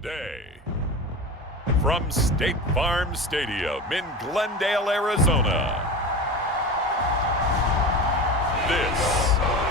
Today, from State Farm Stadium in Glendale, Arizona, this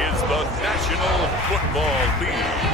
is the National Football League.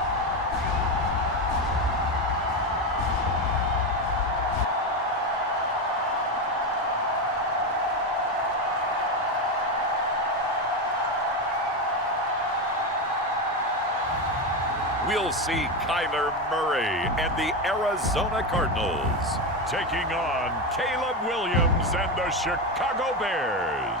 We'll see Kyler Murray and the Arizona Cardinals taking on Caleb Williams and the Chicago Bears.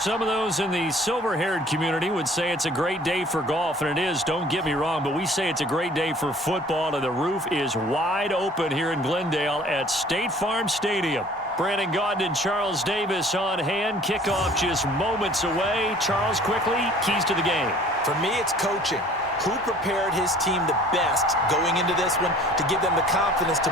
Some of those in the silver-haired community would say it's a great day for golf, and it is, don't get me wrong, but we say it's a great day for football, and the roof is wide open here in Glendale at State Farm Stadium. Brandon Gaudin and Charles Davis on hand. Kickoff just moments away. Charles, quickly, keys to the game. For me, it's coaching. Who prepared his team the best going into this one to give them the confidence to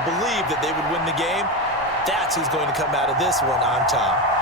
believe that they would win the game? That's who's going to come out of this one on top.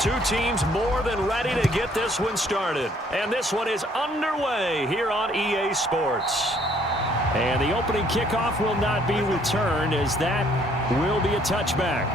Two teams more than ready to get this one started. And this one is underway here on EA Sports. And the opening kickoff will not be returned, as that will be a touchback.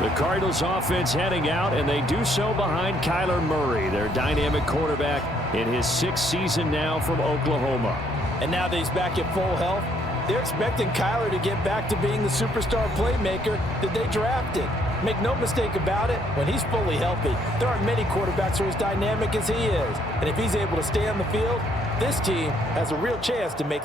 The Cardinals offense heading out, and they do so behind Kyler Murray, their dynamic quarterback in his 6th season now from Oklahoma. And now that he's back at full health, they're expecting Kyler to get back to being the superstar playmaker that they drafted. Make no mistake about it, when he's fully healthy, there aren't many quarterbacks who are as dynamic as he is. And if he's able to stay on the field, this team has a real chance to make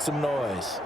some noise.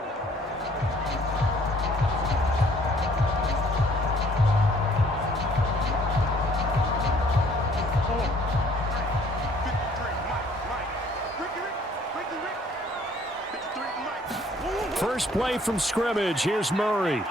First play from scrimmage. Here's Murray.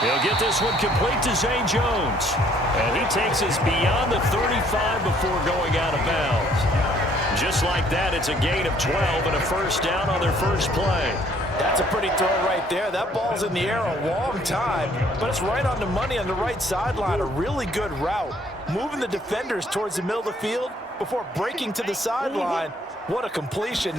He'll get this one complete to Zay Jones. And he takes us beyond the 35 before going out of bounds. Just like that, it's a gain of 12 and a first down on their first play. That's a pretty throw right there. That ball's in the air a long time, but it's right on the money on the right sideline. A really good route. Moving the defenders towards the middle of the field before breaking to the sideline. What a completion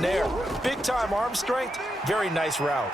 there. Big-time arm strength. Very nice route.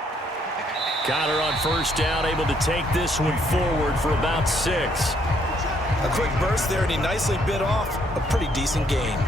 Connor on first down, able to take this one forward for about 6. A quick burst there, and he nicely bit off a pretty decent gain.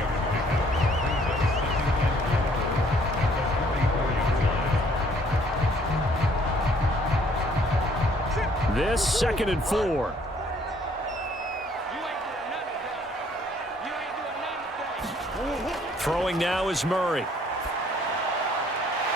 This 2nd and 4. Throwing now is Murray.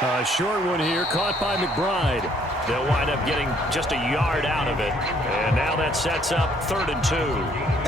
A short one here, caught by McBride. They'll wind up getting just a yard out of it. And now that sets up 3rd and 2.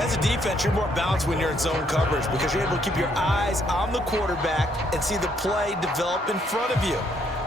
As a defense, you're more balanced when you're in zone coverage because you're able to keep your eyes on the quarterback and see the play develop in front of you.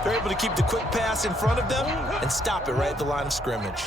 They're able to keep the quick pass in front of them and stop it right at the line of scrimmage.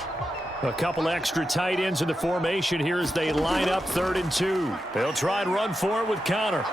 A couple extra tight ends in the formation here as they line up 3rd and 2. They'll try and run for it with Connor.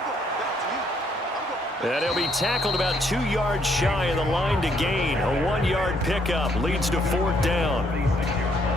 And he'll be tackled about 2 yards shy of the line to gain. A 1-yard pickup leads to 4th down.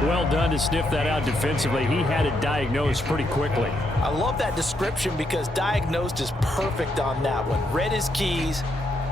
Well done to sniff that out defensively. He had it diagnosed pretty quickly. I love that description because diagnosed is perfect on that one. Read his keys,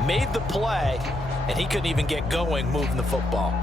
made the play, and he couldn't even get going moving the football.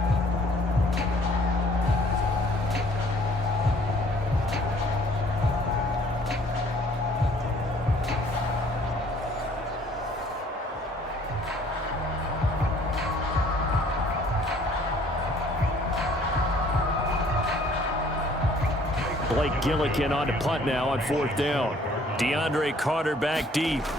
Blake Gillikin on to punt now on 4th down. DeAndre Carter back deep.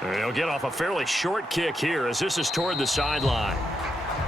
He'll get off a fairly short kick here as this is toward the sideline.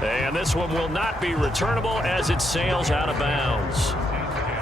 And this one will not be returnable as it sails out of bounds.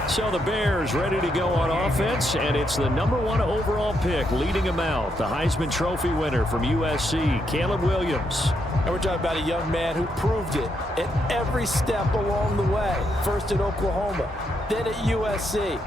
So the Bears ready to go on offense, and it's the #1 overall pick leading them out, the Heisman Trophy winner from USC, Caleb Williams. And we're talking about a young man who proved it at every step along the way. First at Oklahoma, then at USC.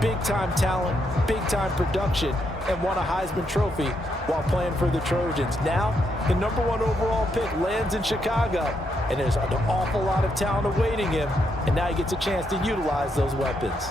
Big-time talent, big-time production, and won a Heisman Trophy while playing for the Trojans. Now, the #1 overall pick lands in Chicago, and there's an awful lot of talent awaiting him, and now he gets a chance to utilize those weapons.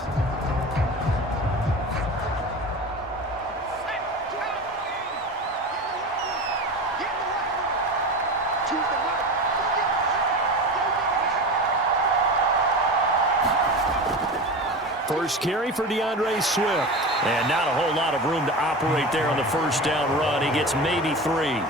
First carry for DeAndre Swift. And not a whole lot of room to operate there on the first down run. He gets maybe 3.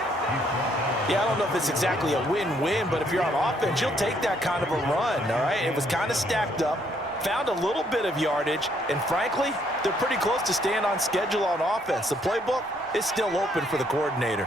Yeah, I don't know if it's exactly a win-win, but if you're on offense, you'll take that kind of a run, all right? It was kind of stacked up, found a little bit of yardage, and frankly, they're pretty close to staying on schedule on offense. The playbook is still open for the coordinator.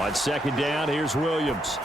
On second down, here's Williams.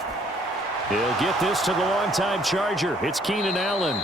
He'll get this to the longtime Charger. It's Keenan Allen.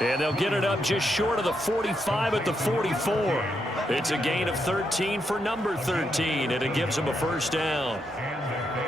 And they'll get it up just short of the 45 at the 44. It's a gain of 13 for number 13, and it gives them a first down.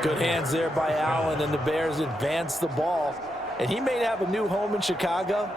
Good hands there by Allen, and the Bears advance the ball. And he may have a new home in Chicago,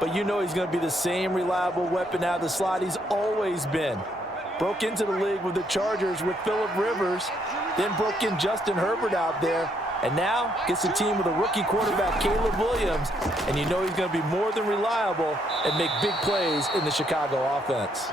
but you know he's going to be the same reliable weapon out of the slot he's always been. Broke into the league with the Chargers with Phillip Rivers, then broke in Justin Herbert out there. And now gets a team with a rookie quarterback, Caleb Williams, and you know he's going to be more than reliable and make big plays in the Chicago offense.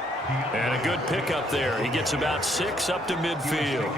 And a good pickup there. He gets about 6 up to midfield.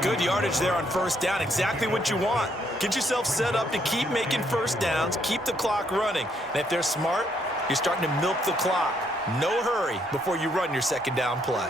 Good yardage there on first down. Exactly what you want. Get yourself set up to keep making first downs, keep the clock running. And if they're smart, you're starting to milk the clock. No hurry before you run your second down play.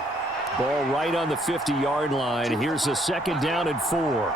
Ball right on the 50-yard line. Here's a second down and 4.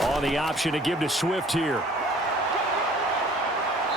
On the option to give to Swift here.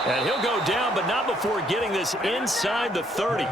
And he'll go down, but not before getting this inside the 30.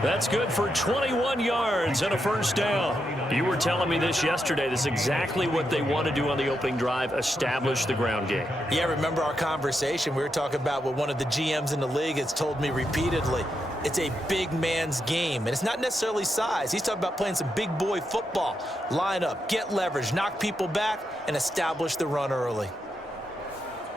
That's good for 21 yards and a first down. You were telling me this yesterday. This is exactly what they want to do on the opening drive, establish the ground game. Yeah, remember our conversation. We were talking about what one of the GMs in the league has told me repeatedly. It's a big man's game, and it's not necessarily size. He's talking about playing some big boy football. Line up, get leverage, knock people back, and establish the run early.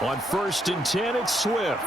On 1st and 10, it's Swift.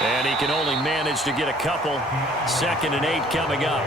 And he can only manage to get a couple. 2nd and 8 coming up.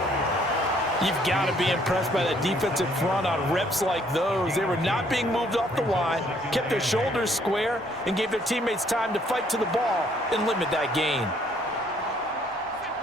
You've got to be impressed by that defensive front on reps like those. They were not being moved off the line, kept their shoulders square, and gave their teammates time to fight to the ball and limit that gain.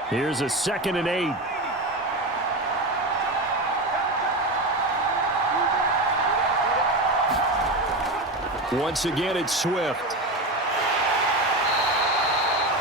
Here's a 2nd and 8. Once again, it's Swift.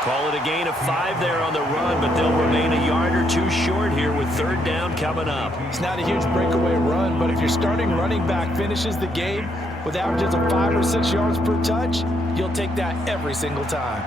Call it a gain of 5 there on the run, but they'll remain a yard or 2 short here with 3rd down coming up. It's not a huge breakaway run, but if your starting running back finishes the game with averages of 5 or 6 yards per touch, you'll take that every single time.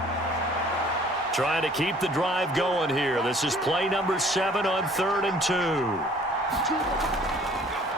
Trying to keep the drive going here. This is play number 7 on 3rd and 2.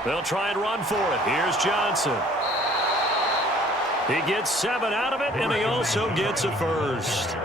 They'll try and run for it. Here's Johnson. He gets 7 out of it, and he also gets a first.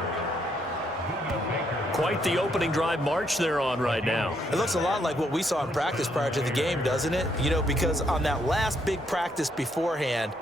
Quite the opening drive march they're on right now. It looks a lot like what we saw in practice prior to the game, doesn't it? You know, because on that last big practice beforehand,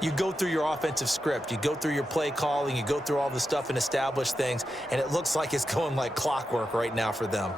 you go through your offensive script, you go through your play calling, you go through all the stuff and establish things, and it looks like it's going like clockwork right now for them.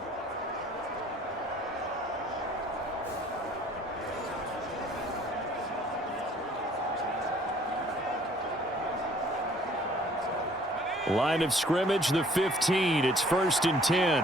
Line of scrimmage, the 15. It's 1st and 10.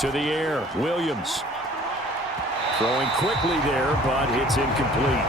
To the air, Williams. Throwing quickly there, but it's incomplete.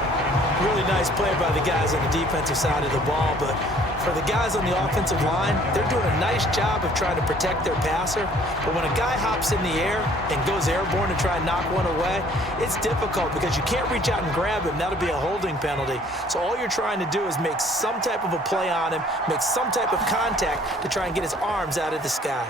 Really nice play by the guys on the defensive side of the ball, but For the guys on the offensive line, they're doing a nice job of trying to protect their passer. But when a guy hops in the air and goes airborne to try and knock one away, it's difficult because you can't reach out and grab him. That'll be a holding penalty. So all you're trying to do is make some type of a play on him, make some type of contact to try and get his arms out of the sky.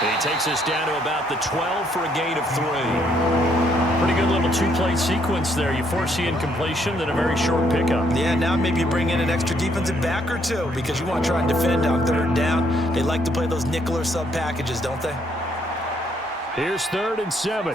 He takes us down to about the 12 for a gain of 3. Pretty good little two-play sequence there. You force the incompletion, then a very short pickup. Yeah, now maybe you bring in an extra defensive back or two because you want to try and defend on 3rd down. They like to play those nickel or sub packages, don't they? Here's 3rd and 7.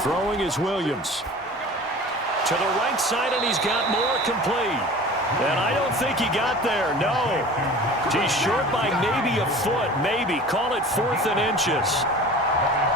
Throwing is Williams. To the right side, and he's got more complete. And I don't think he got there, no. He's short by maybe a foot, maybe. Call it 4th and inches.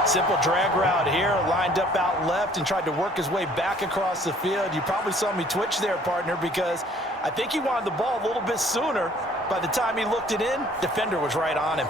Simple drag route here, lined up out left and tried to work his way back across the field. You probably saw me twitch there, partner, because I think he wanted the ball a little bit sooner. By the time he looked it in, defender was right on him.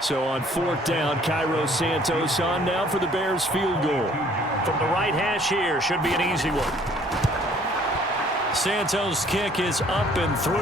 So on 4th down, Cairo Santos on now for the Bears field goal. From the right hash here, should be an easy one. Santos' kick is up and through,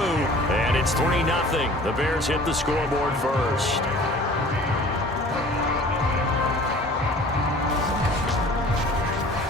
and it's 3-0. The Bears hit the scoreboard first.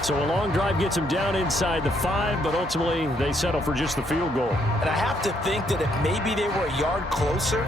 So a long drive gets them down inside the 5, but ultimately they settle for just the field goal. And I have to think that if maybe they were a yard closer,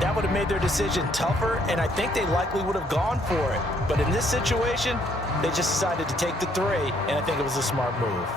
that would have made their decision tougher, and I think they likely would have gone for it. But in this situation, they just decided to take the 3, and I think it was a smart move.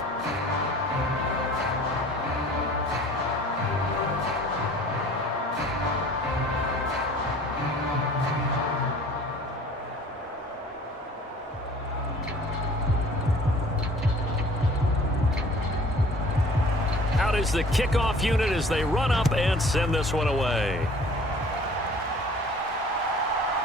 Out is the kickoff unit as they run up and send this one away.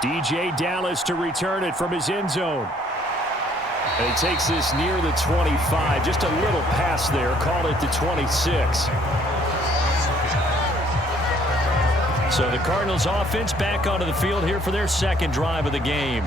DJ Dallas to return it from his end zone. And he takes this near the 25. Just a little pass there. Call it the 26. So the Cardinals offense back onto the field here for their 2nd drive of the game.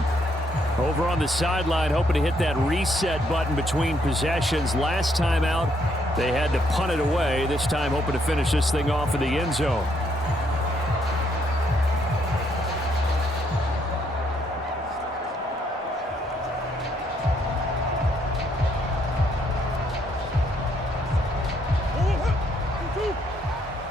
Over on the sideline, hoping to hit that reset button between possessions. Last time out, they had to punt it away. This time hoping to finish this thing off in the end zone.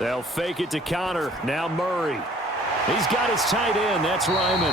They'll fake it to Connor. Now Murray. He's got his tight end. That's Ryman.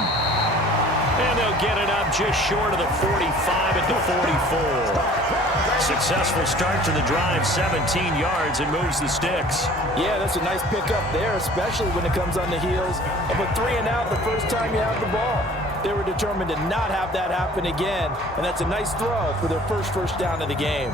And they'll get it up just short of the 45 at the 44. Successful start to the drive, 17 yards, and moves the sticks. Yeah, that's a nice pickup there, especially when it comes on the heels of a 3-and-out the first time you have the ball. They were determined to not have that happen again, and that's a nice throw for their first down of the game.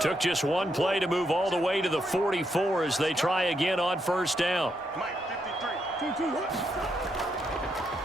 Took just one play to move all the way to the 44 as they try again on 1st down.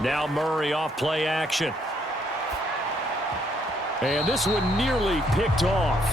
Now Murray off play action. And this one nearly picked off.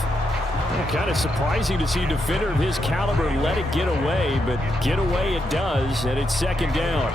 Kind of surprising to see a defender of his caliber let it get away, but get away it does, and it's 2nd down.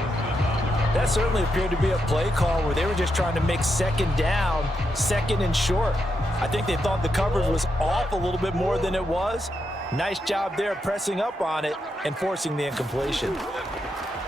That certainly appeared to be a play call where they were just trying to make 2nd down, 2nd and short. I think they thought the coverage was off a little bit more than it was. Nice job there pressing up on it and forcing the incompletion.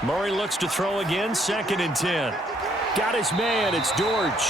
Murray looks to throw again, 2nd and 10. Got his man, it's Dortch.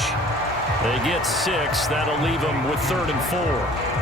They get 6, that'll leave them with 3rd and 4.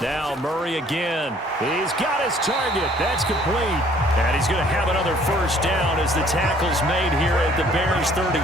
Now Murray again. He's got his target. That's complete. And he's going to have another 1st down as the tackle's made here at the Bears 33.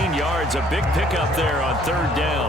18 yards, a big pickup there on 3rd down.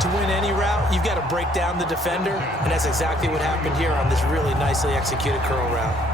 To win any route, you've got to break down the defender, and that's exactly what happened here on this really nicely executed curl route.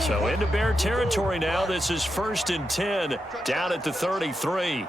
So into Bear territory now. This is 1st and 10 down at the 33.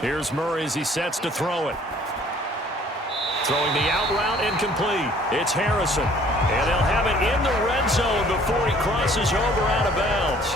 Here's Murray as he sets to throw it. Throwing the out route incomplete. It's Harrison. And they'll have it in the red zone before he crosses over out of bounds.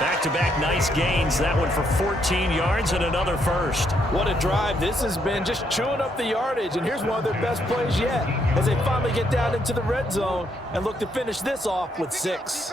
Back-to-back nice gains. That one for 14 yards and another first. What a drive. This has been just chewing up the yardage, and here's one of their best plays yet as they finally get down into the red zone and look to finish this off with 6.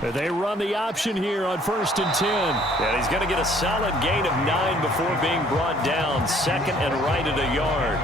They run the option here on 1st and 10. And he's going to get a solid gain of 9 before being brought down. 2nd and right at a yard.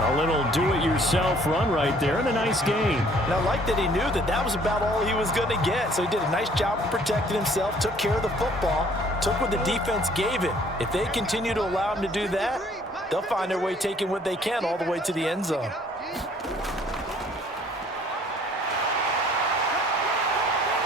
A little do-it-yourself run right there and a nice gain. And I like that he knew that that was about all he was going to get. So he did a nice job of protecting himself, took care of the football, took what the defense gave him. If they continue to allow him to do that, they'll find their way taking what they can all the way to the end zone.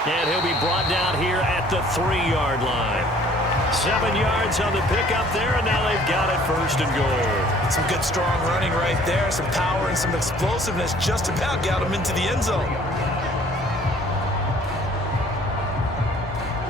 And he'll be brought down here at the 3-yard line. 7 yards on the pickup there, and now they've got it 1st and goal. Some good strong running right there, some power and some explosiveness just about got him into the end zone.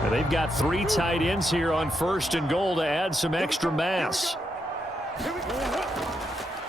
And they've got 3 tight ends here on 1st and goal to add some extra mass.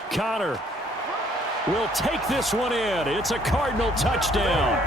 Connor will take this one in. It's a Cardinal touchdown.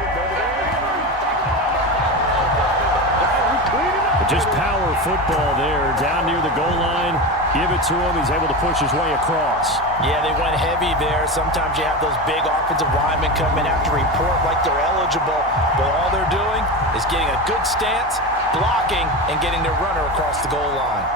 Just power football there, down near the goal line. Give it to him. He's able to push his way across. Yeah, they went heavy there. Sometimes you have those big offensive linemen come in after report like they're eligible, but all they're doing is getting a good stance, blocking, and getting their runner across the goal line.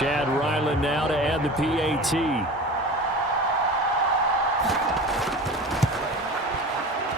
Chad Ryland now to add the PAT.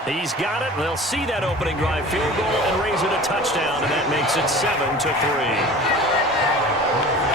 He's got it. They'll see that opening drive field goal and raise it a touchdown, and that makes it 7-3.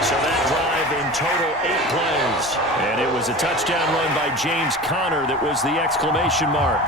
So that drive in total 8 plays. And it was a touchdown run by James Conner that was the exclamation mark.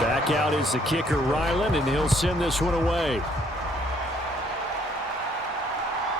Back out is the kicker, Ryland, and he'll send this one away.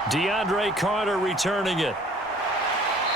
DeAndre Carter returning it.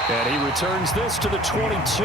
And he returns this to the 22.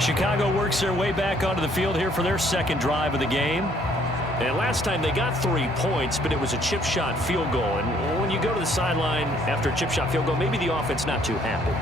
Chicago works their way back onto the field here for their 2nd drive of the game. And last time they got 3 points, but it was a chip shot field goal. And when you go to the sideline after a chip shot field goal, maybe the offense not too happy.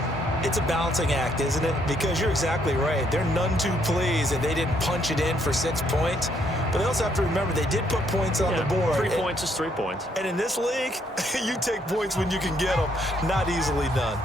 It's a balancing act, isn't it? Because you're exactly right. They're none too pleased and they didn't punch it in for 6 points. But they also have to remember they did put points on the board. 3 points is 3 points. And in this league, you take points when you can get them. Not easily done.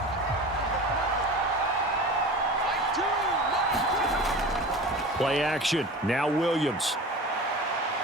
Play action. Now Williams.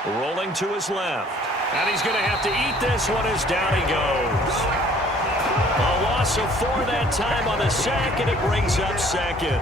Rolling to his left. And he's going to have to eat this one as down he goes. A loss of 4 that time on the sack, and it brings up 2nd.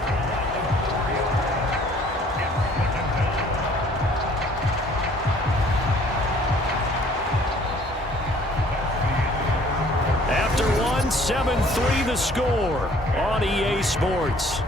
After 1, 7-3 the score on EA Sports.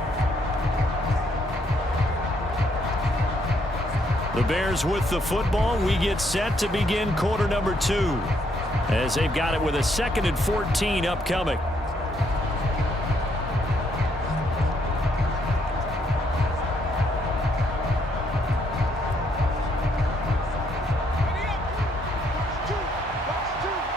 The Bears with the football. We get set to begin quarter number 2 as they've got it with a 2nd and 14 upcoming.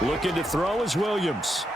Looking to throw is Williams.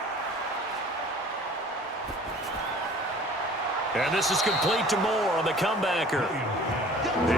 And this is complete to Moore on the comebacker.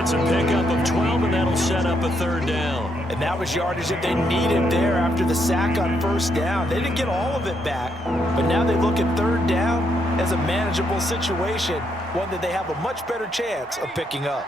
It's a pickup of 12, and that'll set up a third down. And that was yardage that they needed there after the sack on first down. They didn't get all of it back, but now they look at third down as a manageable situation, one that they have a much better chance of picking up.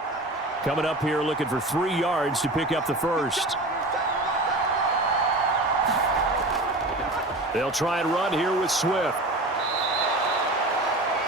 Coming up here looking for 3 yards to pick up the first. They'll try and run here with Swift.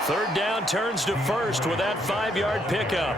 Third down turns to first with that 5-yard pickup.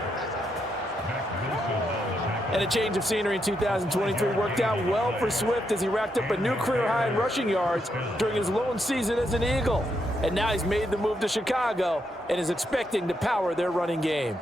And a change of scenery in 2023 worked out well for Swift as he racked up a new career high in rushing yards during his lone season as an Eagle. And now he's made the move to Chicago and is expecting to power their running game.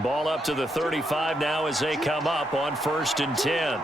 Ball up to the 35 now as they come up on 1st and 10.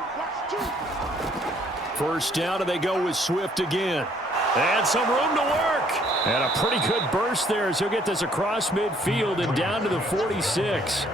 First down, and they go with Swift again. And some room to work. And a pretty good burst there as he'll get this across midfield and down to the 46.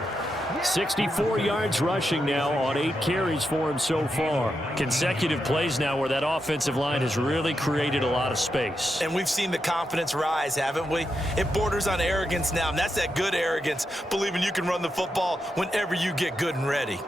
64 yards rushing now on 8 carries for him so far. Consecutive plays now where that offensive line has really created a lot of space. And we've seen the confidence rise, haven't we? It borders on arrogance now, and that's that good arrogance, believing you can run the football whenever you get good and ready.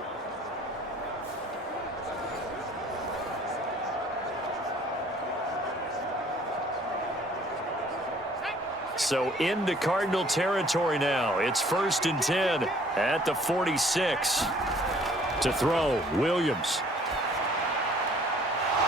So into Cardinal territory now. It's 1st and 10 at the 46. To throw, Williams.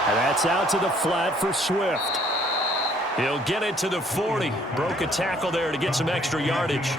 And that's out to the flat for Swift. He'll get it to the 40. Broke a tackle there to get some extra yardage.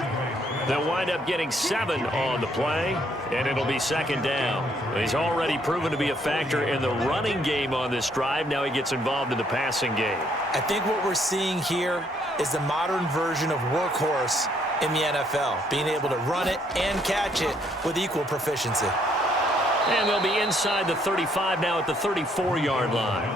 They'll wind up getting 7 on the play, and it'll be 2nd down. He's already proven to be a factor in the running game on this drive. Now he gets involved in the passing game. I think what we're seeing here is the modern version of workhorse in the NFL, being able to run it and catch it with equal proficiency. And they'll be inside the 35 now at the 34-yard line.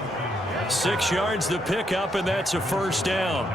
6 yards the pickup, and that's a 1st down.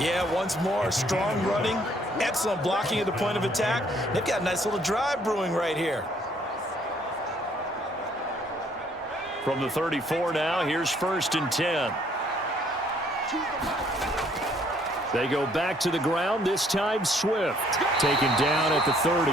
Yeah, once more, strong running, excellent blocking at the point of attack. They've got a nice little drive brewing right here. From the 34 now, here's 1st and 10. They go back to the ground, this time Swift. Taken down at the 30.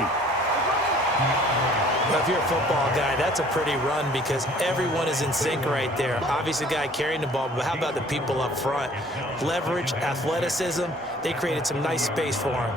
Well, if you're a football guy, that's a pretty run because everyone is in sync right there. Obviously, the guy carrying the ball, but how about the people up front? Leverage, athleticism, they created some nice space for him.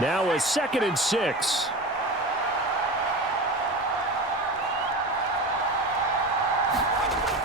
Now a 2nd and 6.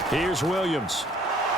Here's Williams.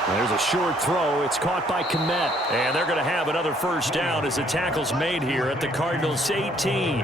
There's a short throw. It's caught by Kmet. And they're going to have another 1st down as the tackle's made here at the Cardinals' 18.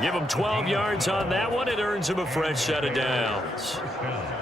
Give them 12 yards on that one. It earns them a fresh set of downs.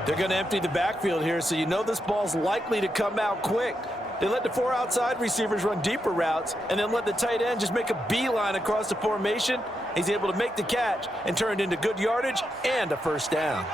They're going to empty the backfield here, so you know this ball's likely to come out quick. They let the 4 outside receivers run deeper routes and then let the tight end just make a beeline across the formation. He's able to make the catch and turn it into good yardage and a 1st down.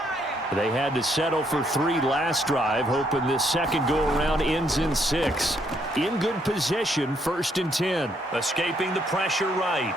They had to settle for 3 last drive, hoping this second go-around ends in 6. In good position, 1st and 10. Escaping the pressure right.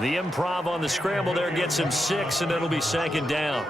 The improv on the scramble there gets him 6, and it'll be 2nd down.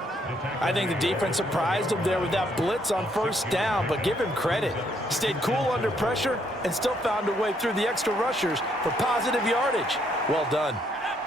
I think the defense surprised him there with that blitz on 1st down, but give him credit. He stayed cool under pressure and still found a way through the extra rushers for positive yardage. Well done.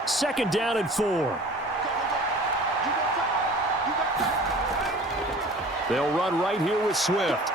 2nd down and 4. They'll run right here with Swift.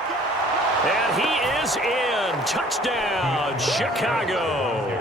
And he is in. Touchdown, Chicago.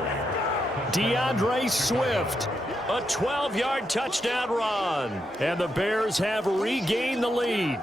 DeAndre Swift. A 12-yard touchdown run. And the Bears have regained the lead.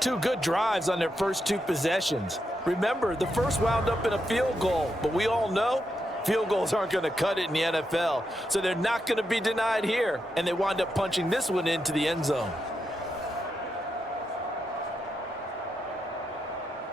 2 good drives on their first 2 possessions. Remember, the first wound up in a field goal, but we all know field goals aren't going to cut it in the NFL, so they're not going to be denied here, and they wind up punching this one into the end zone.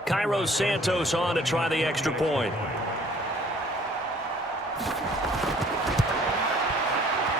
Cairo Santos on to try the extra point.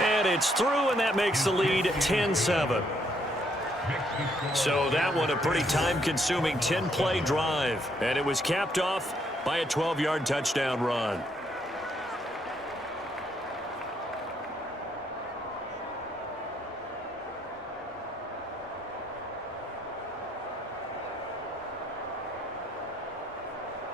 And it's through, and that makes the lead 10-7. So that one a pretty time-consuming 10-play drive. And it was capped off by a 12-yard touchdown run.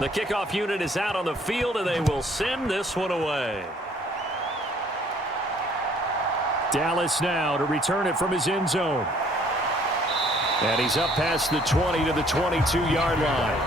The kickoff unit is out on the field, and they will send this one away. Dallas now to return it from his end zone. And he's up past the 20 to the 22-yard line.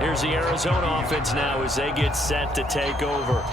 Here's the Arizona offense now as they get set to take over.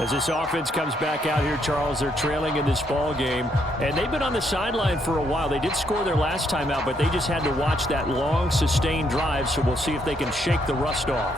As this offense comes back out here, Charles, they're trailing in this ball game, and they've been on the sideline for a while. They did score their last time out, but they just had to watch that long, sustained drive, so we'll see if they can shake the rust off.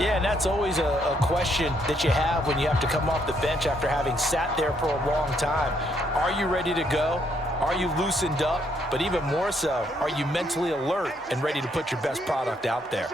Yeah, and that's always a question that you have when you have to come off the bench after having sat there for a long time. Are you ready to go? Are you loosened up? But even more so, are you mentally alert and ready to put your best product out there?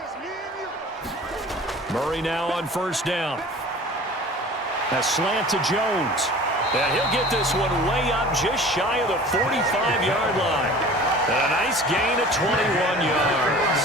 Murray now on first down. A slant to Jones. And he'll get this one way up just shy of the 45-yard line. And a nice gain of 21 yards.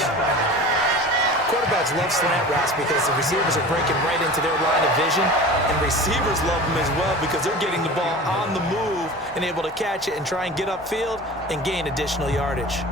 Quarterbacks love slant routes because the receivers are breaking right into their line of vision, and receivers love them as well because they're getting the ball on the move and able to catch it and try and get upfield and gain additional yardage.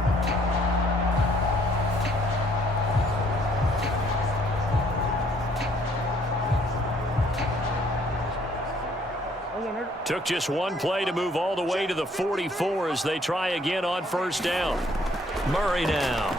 Took just one play to move all the way to the 44 as they try again on first down. Murray now.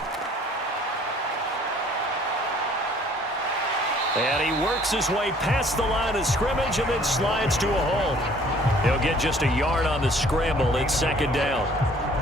And he works his way past the line of scrimmage and then slides to a hole. He'll get just a yard on the scramble. It's second down.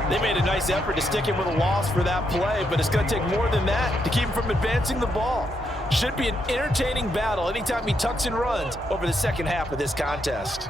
They made a nice effort to stick him with a loss for that play, but it's going to take more than that to keep him from advancing the ball. Should be an entertaining battle anytime he tucks and runs over the second half of this contest.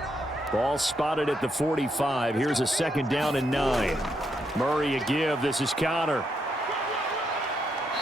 Ball spotted at the 45. Here's a second down and 9. Murray a give. This is Connor.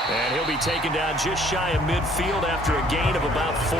And he'll be taken down just shy of midfield after a gain of about 4.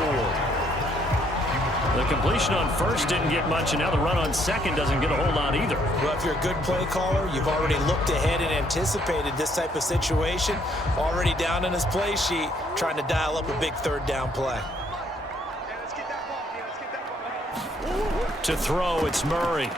The completion on first didn't get much, and now the run on second doesn't get a whole lot either. Well, if you're a good play caller, you've already looked ahead and anticipated this type of situation. Already down in his play sheet, trying to dial up a big third down play. To throw, it's Murray.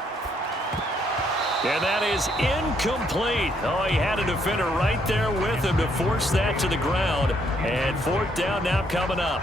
And that is incomplete. Oh, he had a defender right there with him to force that to the ground. And fourth down now coming up.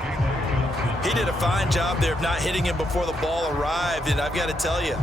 He did a fine job there of not hitting him before the ball arrived, and I've got to tell you,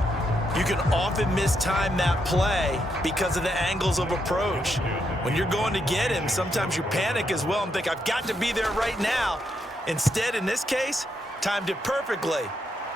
you can often mistime that play because of the angles of approach. When you're going to get him, sometimes you panic as well and think, I've got to be there right now. Instead, in this case, timed it perfectly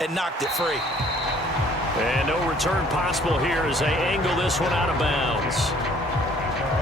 and knocked it free. And no return possible here as they angle this one out of bounds.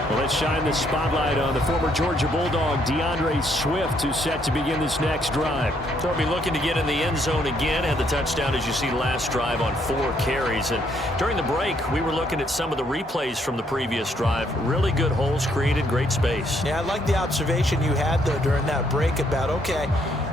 Well, let's shine the spotlight on the former Georgia Bulldog, DeAndre Swift, who's set to begin this next drive. So he'll be looking to get in the end zone again. Had the touchdown, as you see, last drive on 4 carries. And during the break, we were looking at some of the replays from the previous drive. Really good holes created, great space. Yeah, I like the observation you had, though, during that break about, okay,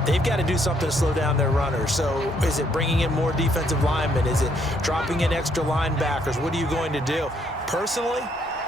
they've got to do something to slow down their runners. So is it bringing in more defensive linemen? Is it dropping in extra linebackers? What are you going to do? Personally,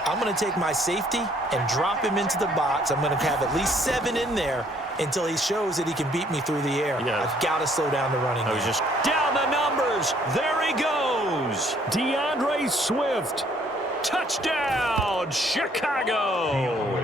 I'm going to take my safety and drop him into the box. I'm going to have at least 7 in there until he shows that he can beat me through the air. Yeah. I've got to slow down the running. I was just down the numbers. There he goes. DeAndre Swift. Touchdown, Chicago.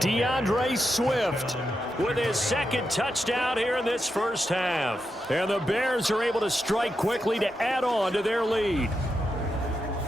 DeAndre Swift with his second touchdown here in this first half. And the Bears are able to strike quickly to add on to their lead.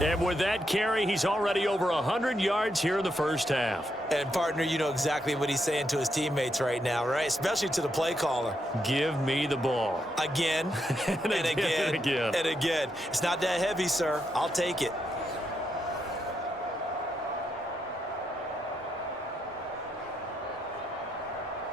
And with that carry, he's already over 100 yards here in the first half. And, partner, you know exactly what he's saying to his teammates right now, right? Especially to the play caller. Give me the ball. Again, and again, and again. It's not that heavy, sir. I'll take it.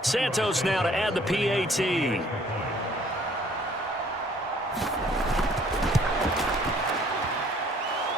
Santos now to add the PAT.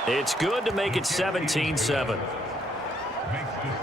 It's good to make it 17-7.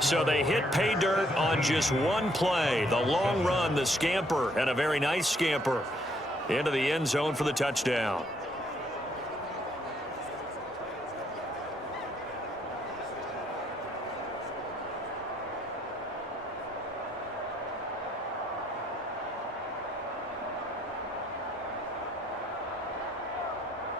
So they hit pay dirt on just one play. The long run, the scamper, and a very nice scamper into the end zone for the touchdown.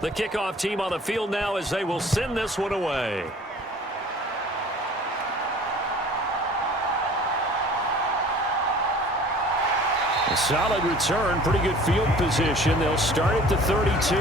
The kickoff team on the field now as they will send this one away. A solid return, pretty good field position. They'll start at the 32.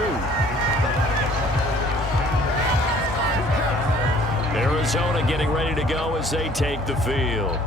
Arizona getting ready to go as they take the field.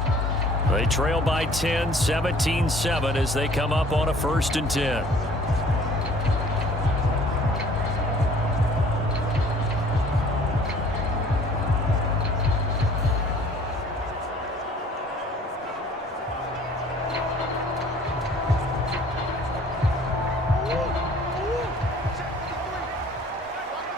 They trail by 10, 17-7 as they come up on a 1st and 10.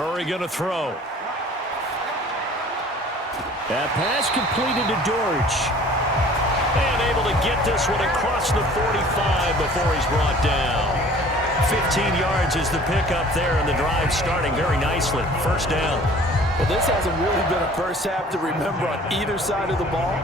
Murray going to throw. That pass completed to Dortch. And able to get this one across the 45 before he's brought down. 15 yards is the pickup there, and the drive starting very nicely. 1st down. Well, this hasn't really been a first half to remember on either side of the ball,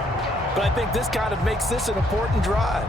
but I think this kind of makes this an important drive.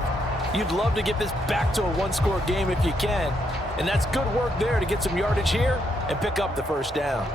You'd love to get this back to a one-score game if you can, and that's good work there to get some yardage here and pick up the 1st down.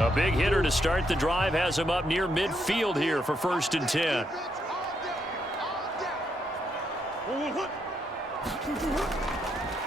A big hitter to start the drive has him up near midfield here for 1st and 10.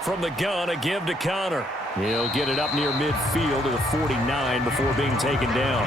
From the gun, a give to Connor. He'll get it up near midfield to the 49 before being taken down.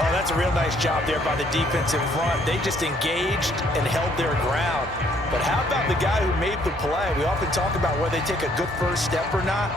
Oh, that's a real nice job there by the defense in front. They just engaged and held their ground. But how about the guy who made the play? We often talk about whether they take a good first step or not.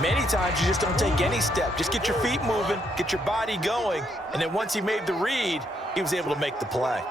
Many times you just don't take any step. Just get your feet moving, get your body going, and then once he made the read, he was able to make the play.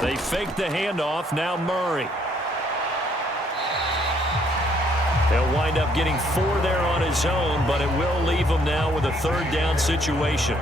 They fake the handoff. Now Murray. He'll wind up getting 4 there on his own, but it will leave him now with a 3rd down situation.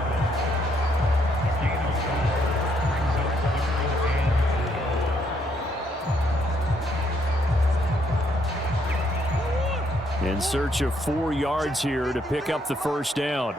In search of 4 yards here to pick up the 1st down.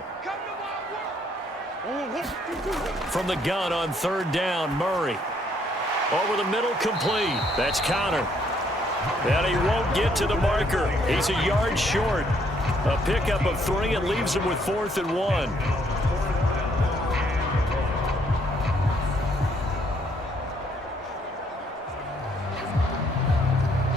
From the gun on 3rd down, Murray. Over the middle, complete. That's Connor. And he won't get to the marker. He's a yard short. A pickup of 3 and leaves him with 4th and 1.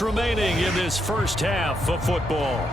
Remaining in this 1st half of football.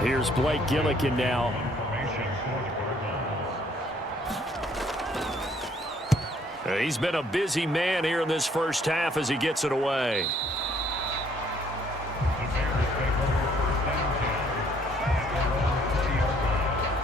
Here's Blake Gillikin now. He's been a busy man here in this 1st half as he gets it away.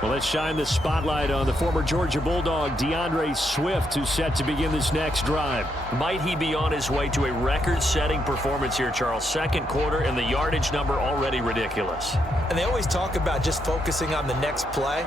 Well, let's shine the spotlight on the former Georgia Bulldog, DeAndre Swift, who's set to begin this next drive. Might he be on his way to a record-setting performance here, Charles? 2nd quarter, and the yardage number already ridiculous. And they always talk about just focusing on the next play,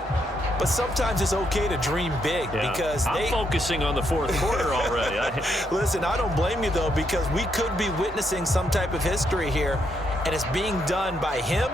but sometimes it's okay to dream big because I'm focusing on the 4th quarter already. Listen, I don't blame you, though, because we could be witnessing some type of history here, and it's being done by him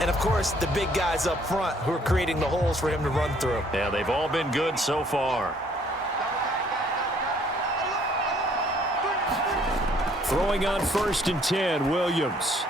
and, of course, the big guys up front who are creating the holes for him to run through. Yeah, they've all been good so far. Throwing on 1st and 10, Williams.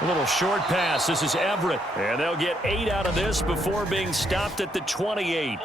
A little short pass. This is Everett. And they'll get 8 out of this before being stopped at the 28.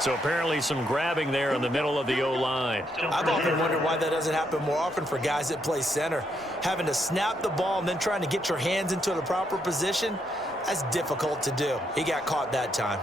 So apparently some grabbing there in the middle of the O-line. I've often wondered why that doesn't happen more often for guys that play center. Having to snap the ball and then trying to get your hands into the proper position, that's difficult to do. He got caught that time.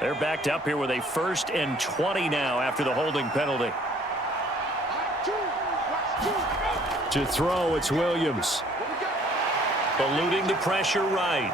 They're backed up here with a 1st and 20 now after the holding penalty. To throw, it's Williams. Eluding the pressure right.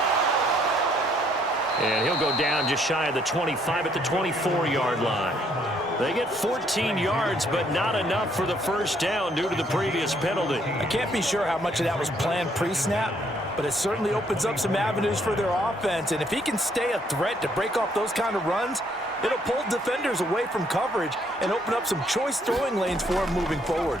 And he'll go down just shy of the 25 at the 24-yard line. They get 14 yards, but not enough for the 1st down due to the previous penalty. I can't be sure how much of that was planned pre-snap, but it certainly opens up some avenues for their offense. And if he can stay a threat to break off those kind of runs, it'll pull defenders away from coverage and open up some choice throwing lanes for him moving forward.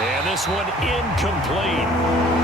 And this one incomplete.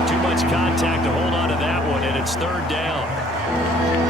Too much contact to hold on to that one, and it's 3rd down.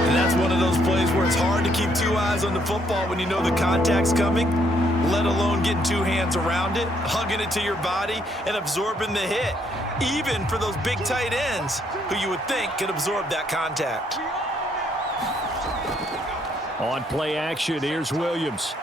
And that's one of those plays where it's hard to keep 2 eyes on the football when you know the contact's coming, let alone getting 2 hands around it, hugging it to your body, and absorbing the hit, even for those big tight ends who you would think could absorb that contact. On play action, here's Williams.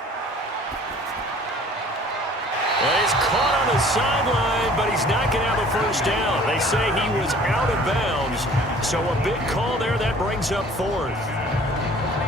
Well, he's caught on the sideline, but he's not going to have a 1st down. They say he was out of bounds, so a big call there that brings up 4th.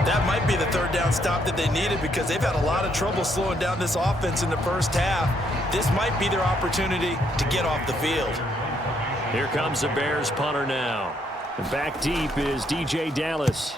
That might be the 3rd down stop that they needed because they've had a lot of trouble slowing down this offense in the 1st half. This might be their opportunity to get off the field. Here comes the Bears punter now. And back deep is DJ Dallas.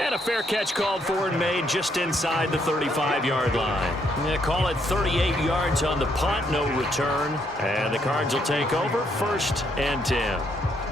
And a fair catch called for and made just inside the 35-yard line. They call it 38 yards on the punt, no return. And the Cards will take over 1st and 10.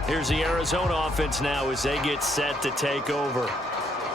Here's the Arizona offense now as they get set to take over.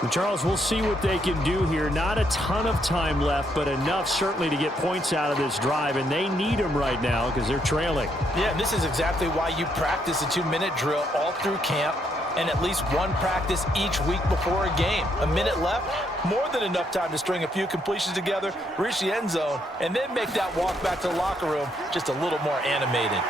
And Charles, we'll see what they can do here. Not a ton of time left, but enough certainly to get points out of this drive. And they need them right now because they're trailing. Yeah, and this is exactly why you practice a 2-minute drill all through camp, and at least one practice each week before a game. A minute left, more than enough time to string a few completions together, reach the end zone, and then make that walk back to the locker room just a little more animated.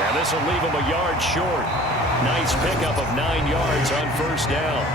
And this will leave them a yard short. Nice pickup of 9 yards on 1st down.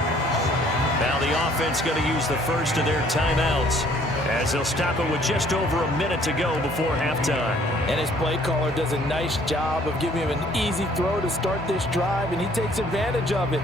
Now the offense going to use the first of their timeouts as they'll stop it with just over a minute to go before halftime. And his play caller does a nice job of giving him an easy throw to start this drive, and he takes advantage of it.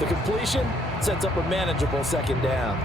The completion sets up a manageable 2nd down.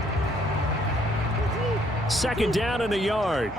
2nd down and a yard.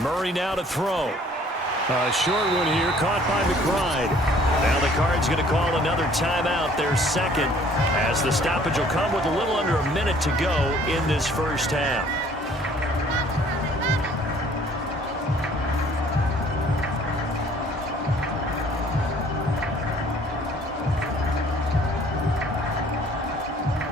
Murray now to throw. A short one here, caught by McBride. Now the Cards going to call another timeout, their 2nd, as the stoppage will come with a little under a minute to go in this 1st half.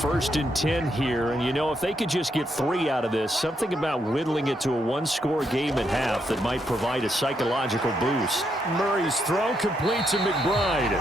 First and 10 here, and you know, if they could just get 3 out of this, something about whittling it to a 1-score game at half that might provide a psychological boost. Murray's throw complete to McBride.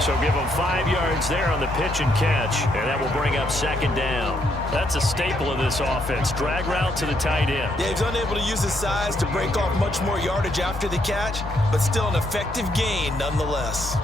So give him 5 yards there on the pitch and catch, and that will bring up 2nd down. That's a staple of this offense. Drag route to the tight end. Yeah, he's unable to use his size to break off much more yardage after the catch, but still an effective gain nonetheless.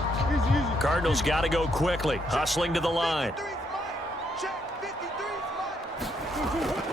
Cardinals got to go quickly, hustling to the line.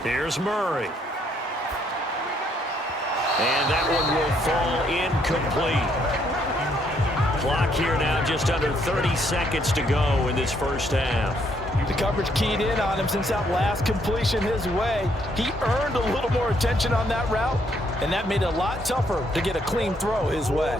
Here's Murray. And that one will fall incomplete. Clock here now, just under 30 seconds to go in this 1st half. The coverage keyed in on him since that last completion his way. He earned a little more attention on that route, and that made it a lot tougher to get a clean throw his way.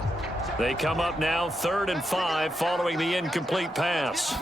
They come up now 3rd and 5 following the incomplete pass.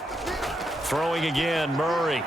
Throwing again, Murray.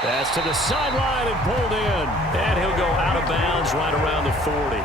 Pass to the sideline and pulled in. And he'll go out of bounds right around the 40.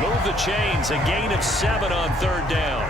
Move the chains, a gain of 7 on 3rd down.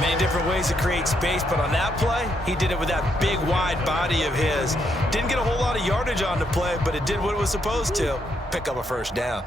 Many different ways to create space, but on that play, he did it with that big, wide body of his. Didn't get a whole lot of yardage on the play, but it did what it was supposed to. Pick up a 1st down.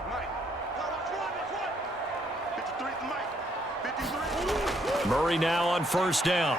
Murray now on first down.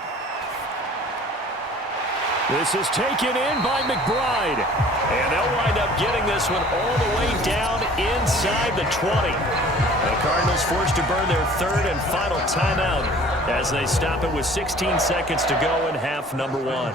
This is taken in by McBride. And they'll wind up getting this one all the way down inside the 20. The Cardinals forced to burn their third and final timeout as they stop it with 16 seconds to go in half number one.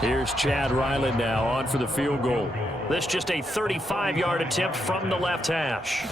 Here's Chad Ryland now on for the field goal. This just a 35-yard attempt from the left hash.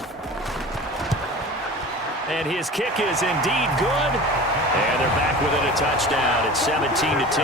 And his kick is indeed good. And they're back within a touchdown. It's 17-10.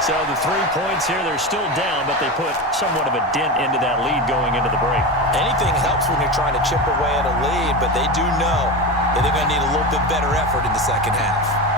So the 3 points here, they're still down, but they put somewhat of a dent into that lead going into the break. Anything helps when you're trying to chip away at a lead, but they do know that they're going to need a little bit better effort in the second half.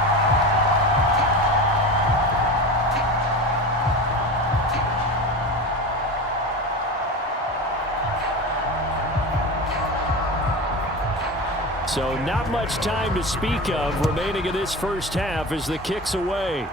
So not much time to speak of remaining in this first half as the kick's away.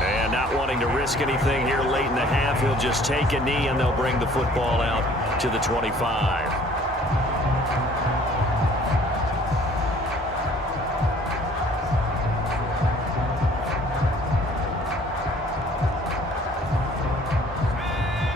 And not wanting to risk anything here late in the half, he'll just take a knee and they'll bring the football out to the 25.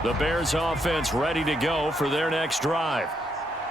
The Bears offense ready to go for their next drive.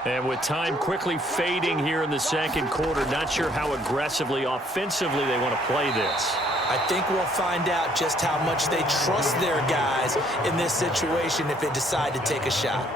And with time quickly fading here in the second quarter, not sure how aggressively, offensively they want to play this. I think we'll find out just how much they trust their guys in this situation if they decide to take a shot.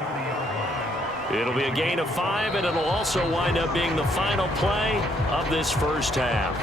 It'll be a gain of 5, and it'll also wind up being the final play of this first half.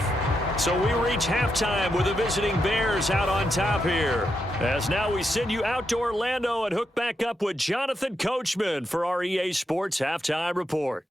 So we reach halftime with the visiting Bears out on top here. As now we send you out to Orlando and hook back up with Jonathan Coachman for our EA Sports Halftime Report.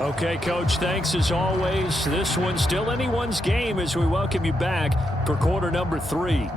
Okay, Coach, thanks as always. This one's still anyone's game as we welcome you back for quarter number 3.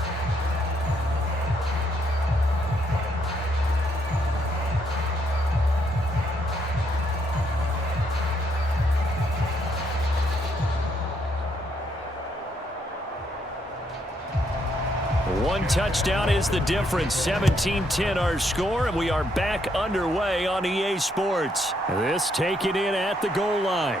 One touchdown is the difference. 17-10 our score, and we are back underway on EA Sports. This taken in at the goal line.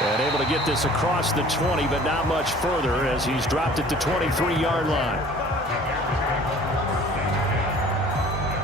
And able to get this across the 20, but not much further as he's dropped it to 23-yard line.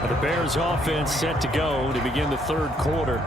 And the Bears offense set to go to begin the third quarter.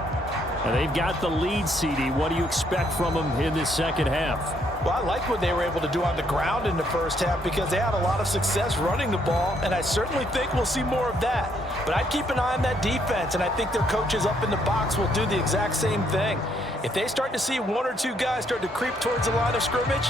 And they've got the lead, CD. What do you expect from them in this second half? Well, I like what they were able to do on the ground in the first half because they had a lot of success running the ball, and I certainly think we'll see more of that. But I'd keep an eye on that defense, and I think their coaches up in the box will do the exact same thing. If they start to see 1 or 2 guys start to creep towards the line of scrimmage,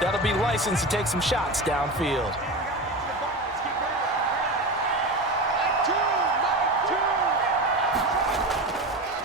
that'll be licensed to take some shots downfield.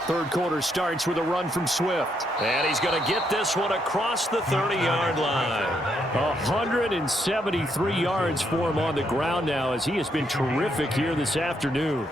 Third quarter starts with a run from Swift. And he's going to get this one across the 30-yard line. 173 yards for him on the ground now as he has been terrific here this afternoon.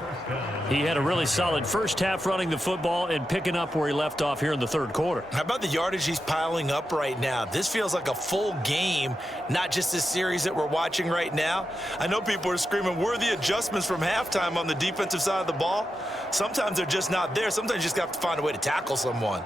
He had a really solid first half running the football and picking up where he left off here in the third quarter. How about the yardage he's piling up right now? This feels like a full game, not just this series that we're watching right now. I know people are screaming, where are the adjustments from halftime on the defensive side of the ball? Sometimes they're just not there. Sometimes you just have to find a way to tackle someone.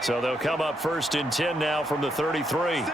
So they'll come up first and 10 now from the 33.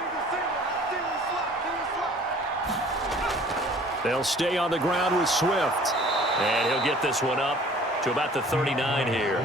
They'll stay on the ground with Swift. And he'll get this one up to about the 39 here.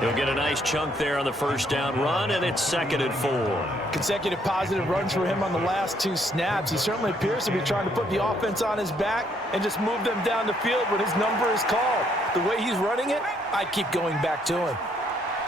He'll get a nice chunk there on the first down run, and it's 2nd and 4. Consecutive positive runs for him on the last 2 snaps. He certainly appears to be trying to put the offense on his back and just move them down the field when his number is called. The way he's running it, I keep going back to him.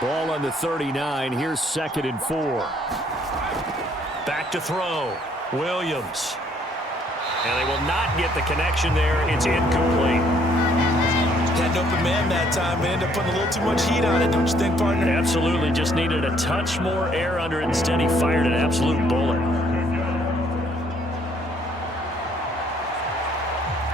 Ball on the 39. Here's 2nd and 4. Back to throw. Williams. And they will not get the connection there. It's incomplete. Had an open man that time, but ended up putting a little too much heat on it, don't you think, partner? Absolutely. Just needed a touch more air under it. Instead, he fired an absolute bullet.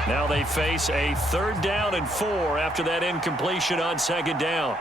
Now they face a 3rd down and 4 after that incompletion on 2nd down.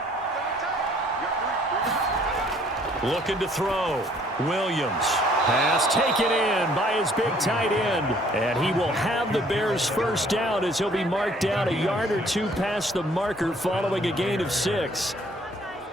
Looking to throw. Williams. Pass taken in by his big tight end. And he will have the Bears' first down as he'll be marked down a yard or 2 past the marker following a gain of 6.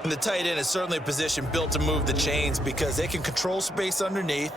And the tight end is certainly a position built to move the chains because they can control space underneath.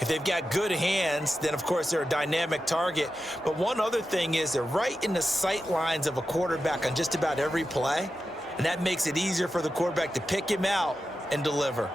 If they've got good hands, then, of course, they're a dynamic target. But one other thing is they're right in the sight lines of a quarterback on just about every play. And that makes it easier for the quarterback to pick him out and deliver.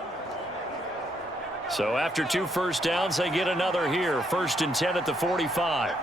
So after 2 first downs, they get another here. 1st and 10 at the 45.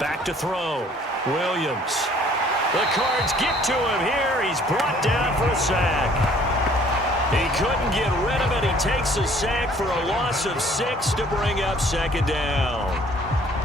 Back to throw. Williams. The Cards get to him here. He's brought down for a sack. He couldn't get rid of it. He takes a sack for a loss of 6 to bring up 2nd down.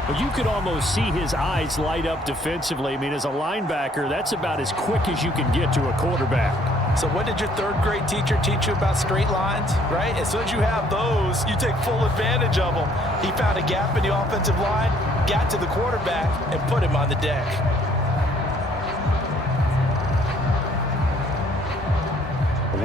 Well, you could almost see his eyes light up defensively. I mean, as a linebacker, that's about as quick as you can get to a quarterback. So what did your 3rd grade teacher teach you about straight lines, right? As soon as you have those, you take full advantage of them. He found a gap in the offensive line, got to the quarterback, and put him on the deck.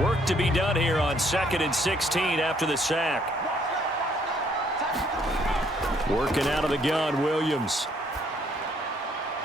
Work to be done here on 2nd and 16 after the sack. Working out of the gun, Williams.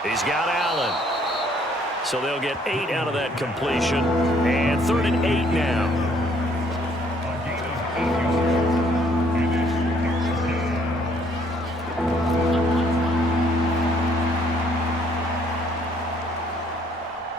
He's got Allen. So they'll get 8 out of that completion. And 3rd and 8 now.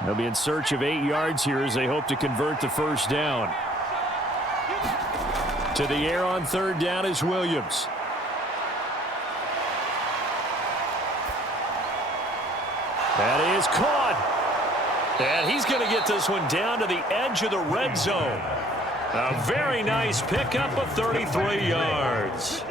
They'll be in search of 8 yards here as they hope to convert the first down. To the air on 3rd down is Williams. That is caught. And he's going to get this one down to the edge of the red zone. A very nice pickup of 33 yards.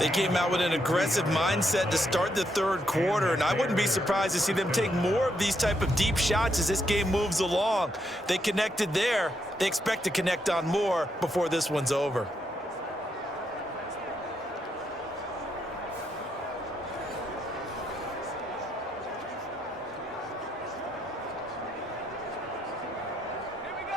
They came out with an aggressive mindset to start the 3rd quarter, and I wouldn't be surprised to see them take more of these type of deep shots as this game moves along. They connected there. They expect to connect on more before this one's over.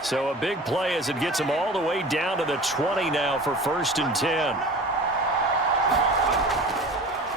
So a big play as it gets them all the way down to the 20 now for 1st and 10.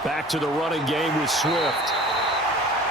Back to the running game with Swift.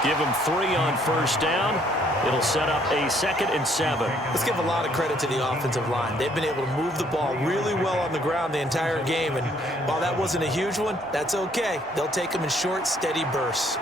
Give him 3 on 1st down. It'll set up a 2nd and 7. Let's give a lot of credit to the offensive line. They've been able to move the ball really well on the ground the entire game. And while that wasn't a huge one, that's okay. They'll take them in short, steady bursts.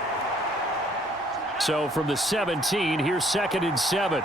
So from the 17, here's 2nd and 7.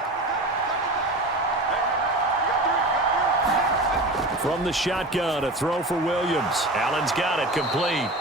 From the shotgun, a throw for Williams. Allen's got it complete.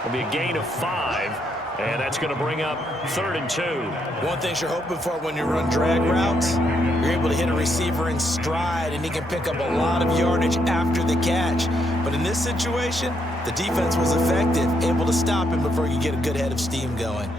It'll be a gain of 5, and that's going to bring up 3rd and 2. One thing you're hoping for when you run drag routes, you're able to hit a receiver in stride, and he can pick up a lot of yardage after the catch. But in this situation, the defense was effective, able to stop him before he could get a good head of steam going.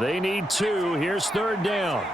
They need 2. Here's 3rd down.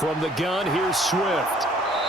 From the gun, here's Swift.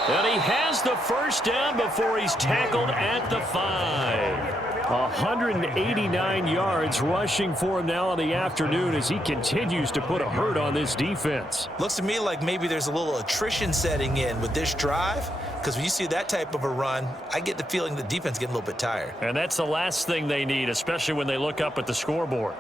And he has the first down before he's tackled at the 5. 189 yards rushing for him now in the afternoon as he continues to put a hurt on this defense. Looks to me like maybe there's a little attrition setting in with this drive, because when you see that type of a run, I get the feeling the defense getting a little bit tired. And that's the last thing they need, especially when they look up at the scoreboard.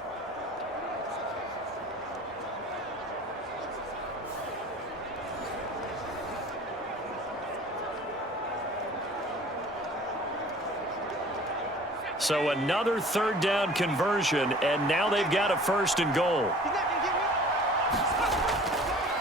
So another third down conversion, and now they've got a 1st and goal.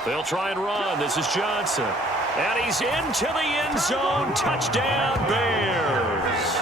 They'll try and run. This is Johnson. And he's into the end zone. Touchdown, Bears.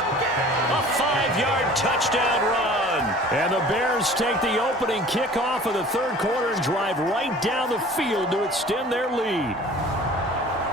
A 5-yard touchdown run. And the Bears take the opening kickoff of the third quarter and drive right down the field to extend their lead.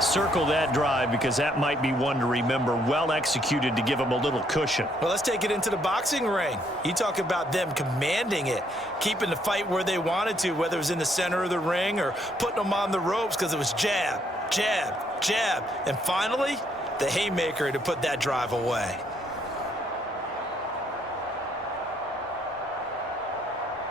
Circle that drive because that might be one to remember. Well executed to give them a little cushion. Well, let's take it into the boxing ring. You talk about them commanding it, keeping the fight where they wanted to, whether it was in the center of the ring or putting them on the ropes because it was jab, jab, jab. And finally, the haymaker to put that drive away.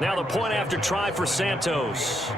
Now the point after try for Santos.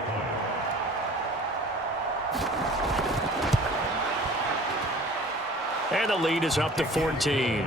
And the lead is up to 14.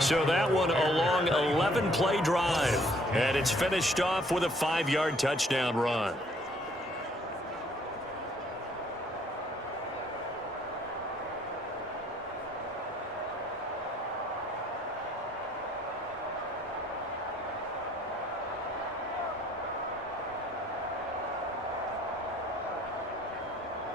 So that one a long 11-play drive. And it's finished off with a 5-yard touchdown run.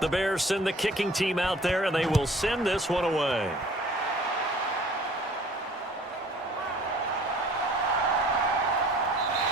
The Bears send the kicking team out there, and they will send this one away.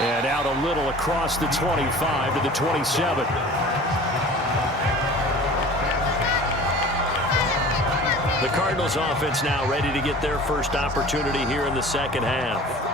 And out a little across the 25 to the 27. The Cardinals offense now ready to get their first opportunity here in the second half.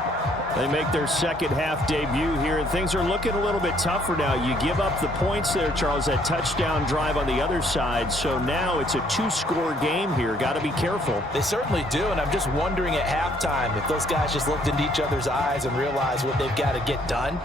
They make their second half debut here, and things are looking a little bit tougher now. You give up the points there, Charles, that touchdown drive on the other side. So now it's a 2-score game here. Got to be careful. They certainly do, and I'm just wondering at halftime if those guys just looked into each other's eyes and realized what they've got to get done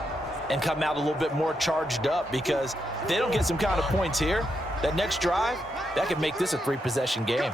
and come out a little bit more charged up, because if they don't get some kind of points here, that next drive, that could make this a 3-possession game.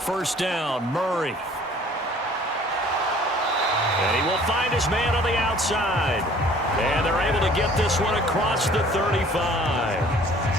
First down, Murray. And he will find his man on the outside. And they're able to get this one across the 35.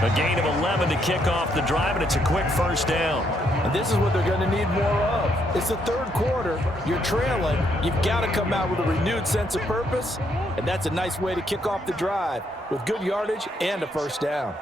A gain of 11 to kick off the drive, and it's a quick first down. And this is what they're going to need more of. It's the third quarter. You're trailing. You've got to come out with a renewed sense of purpose, and that's a nice way to kick off the drive with good yardage and a first down.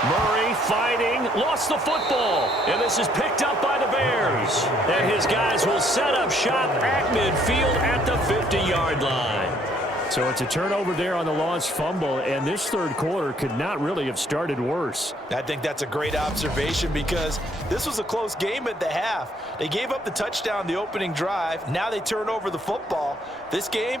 Murray fighting, lost the football, and this is picked up by the Bears. And his guys will set up shop at midfield at the 50-yard line. So it's a turnover there on the lost fumble, and this third quarter could not really have started worse. I think that's a great observation, because this was a close game at the half. They gave up the touchdown the opening drive. Now they turn over the football. This game,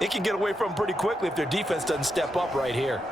it can get away from them pretty quickly if their defense doesn't step up right here.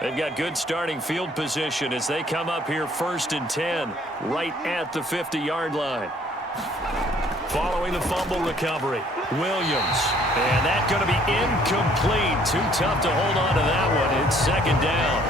They've got good starting field position as they come up here 1st and 10, right at the 50-yard line. Following the fumble recovery, Williams. And that's going to be incomplete. Too tough to hold on to that one. It's second down.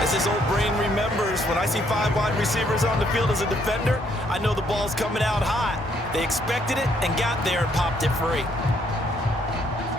As his old brain remembers, when I see 5 wide receivers on the field as a defender, I know the ball's coming out hot. They expected it and got there and popped it free.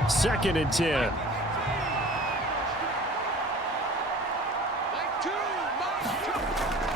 2nd and 10.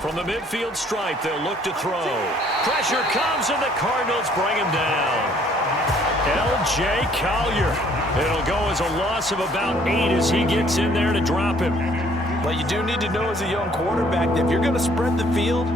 From the midfield stripe, they'll look to throw. Pressure comes, and the Cardinals bring him down. L.J. Collier. It'll go as a loss of about 8 as he gets in there to drop him. But you do need to know as a young quarterback that if you're going to spread the field,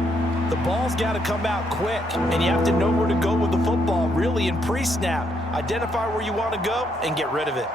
the ball's got to come out quick, and you have to know where to go with the football, really in pre-snap. Identify where you want to go and get rid of it.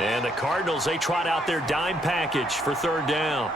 And the Cardinals, they trot out their dime package for third down.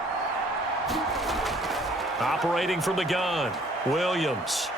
Operating from the gun, Williams.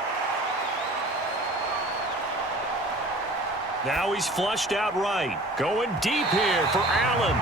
Now he's flushed out right. Going deep here for Allen.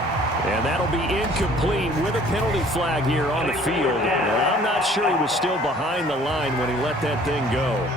And that'll be incomplete with a penalty flag here on the field. And I'm not sure he was still behind the line when he let that thing go.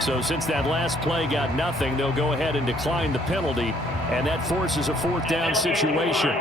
So since that last play got nothing, they'll go ahead and decline the penalty. And that forces a 4th down situation.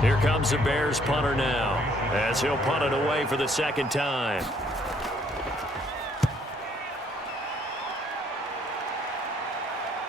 Here comes the Bears punter now, as he'll punt it away for the 2nd time.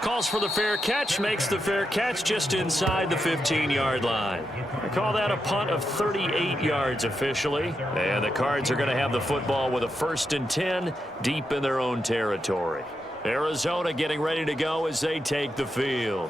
Calls for the fair catch, makes the fair catch just inside the 15-yard line. I call that a punt of 38 yards officially. And the Cards are going to have the football with a 1st and 10 deep in their own territory. Arizona getting ready to go as they take the field.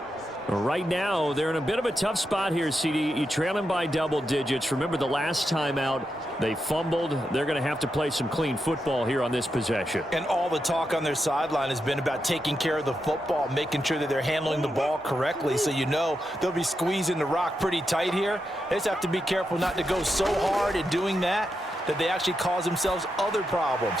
Right now, they're in a bit of a tough spot here, CD. You trail them by double digits. Remember the last time out, they fumbled. They're going to have to play some clean football here on this possession. And all the talk on their sideline has been about taking care of the football, making sure that they're handling the ball correctly. So you know they'll be squeezing the rock pretty tight here. They just have to be careful not to go so hard in doing that they actually cause themselves other problems.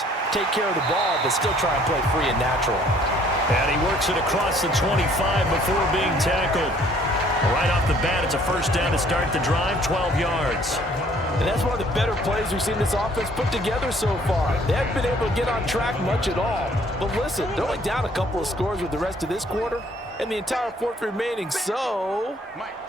Take care of the ball, but still try and play free and natural. And he works it across the 25 before being tackled. Right off the bat, it's a 1st down to start the drive, 12 yards. And that's one of the better plays we've seen this offense put together so far. They haven't been able to get on track much at all. But listen, they're only down a couple of scores with the rest of this quarter and the entire 4th remaining. So,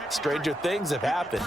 stranger things have happened.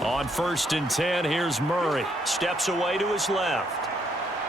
On 1st and 10, here's Murray. Steps away to his left.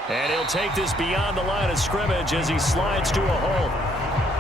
And he'll take this beyond the line of scrimmage as he slides to a hole.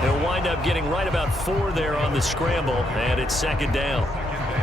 He'll wind up getting right about 4 there on the scramble, and it's 2nd down.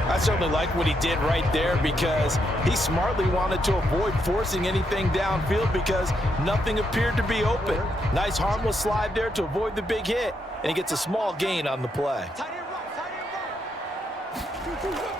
I certainly like what he did right there because he smartly wanted to avoid forcing anything downfield because nothing appeared to be open. Nice harmless slide there to avoid the big hit, and he gets a small gain on the play.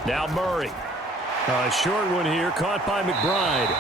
Now Murray. A short one here, caught by McBride.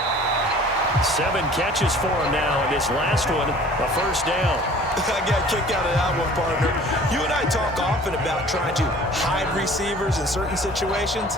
7 catches for him now, and this last one, a 1st down. I got a kick out of that one, partner. You and I talk often about trying to hide receivers in certain situations,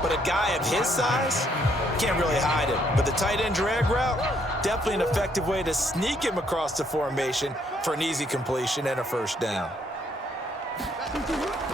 but a guy of his size can't really hide him. But the tight end drag route, definitely an effective way to sneak him across the formation for an easy completion and a 1st down.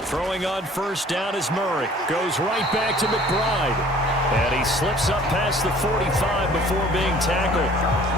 Throwing on 1st down is Murray. Goes right back to McBride. And he slips up past the 45 before being tackled.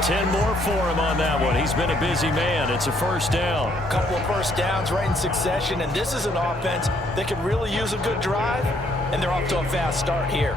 10 more for him on that one. He's been a busy man. It's a 1st down. A couple of 1st downs right in succession, and this is an offense that could really use a good drive, and they're off to a fast start here.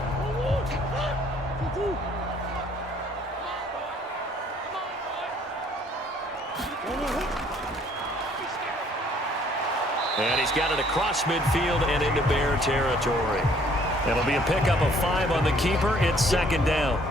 And he's got it across midfield and into Bear territory. It'll be a pickup of 5 on the keeper. It's 2nd down.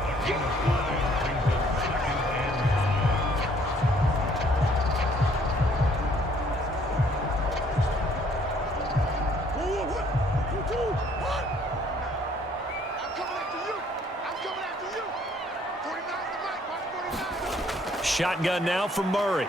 Shotgun now for Murray.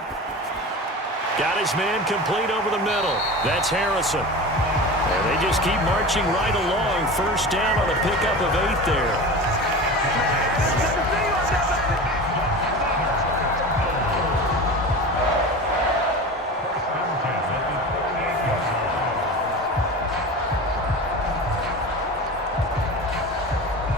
Got his man complete over the middle. That's Harrison. And they just keep marching right along. 1st down on a pickup of 8 there.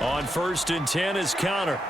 On 1st and 10 is Connor.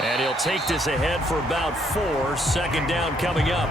And he'll take this ahead for about 4. 2nd down coming up.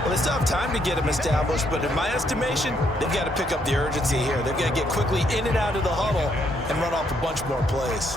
Well, they still have time to get him established, but in my estimation, they've got to pick up the urgency here. They've got to get quickly in and out of the huddle and run off a bunch more plays.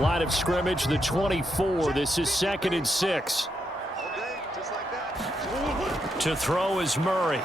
Line of scrimmage, the 24. This is 2nd and 6. To throw is Murray.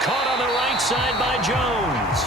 Caught on the right side by Jones.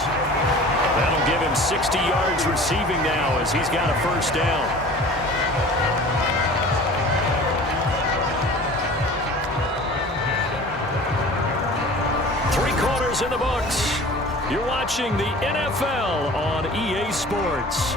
That'll give him 60 yards receiving now as as he's got a first down. 3 quarters in the books. You're watching the NFL on EA Sports.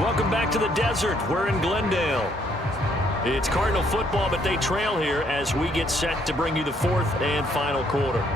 Welcome back to the desert. We're in Glendale. It's Cardinal football, but they trail here as we get set to bring you the 4th and final quarter.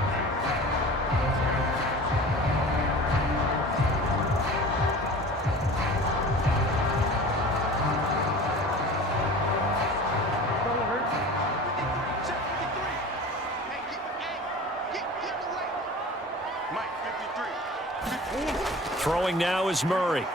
Throwing now is Murray.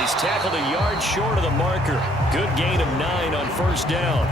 He's tackled a yard short of the marker. Good gain of 9 on first down.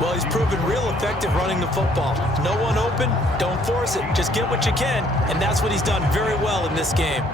Well, he's proven real effective running the football. No one open, don't force it. Just get what you can, and that's what he's done very well in this game.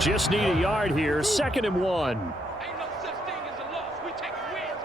Just need a yard here. 2nd and 1. Ain't no such thing as a loss. We take wins.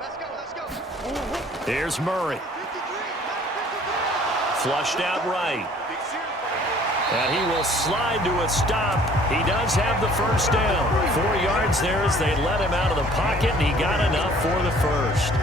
Let's go. Here's Murray. Flushed out right. And he will slide to a stop. He does have the first down. 4 yards there as they let him out of the pocket, and he got enough for the first.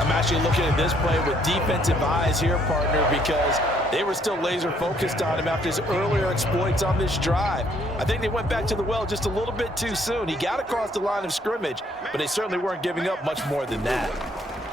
I'm actually looking at this play with defensive eyes here, partner, because they were still laser focused on him after his earlier exploits on this drive. I think they went back to the well just a little bit too soon. He got across the line of scrimmage, but they certainly weren't giving up much more than that.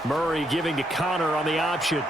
Murray giving to Connor on the option.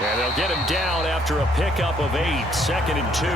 And they'll get him down after a pickup of 8. 2nd and 2.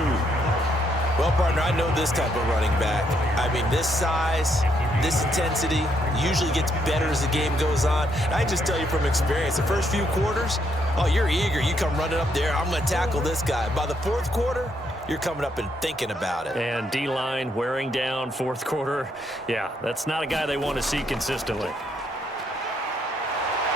Well, partner, I know this type of running back. I mean, this size, this intensity usually gets better as the game goes on. And I just tell you from experience, the first few quarters, oh, you're eager. You come running up there. I'm going to tackle this guy. By the 4th quarter, you're coming up and thinking about it. And D-line wearing down 4th quarter. Yeah, that's not a guy they want to see consistently.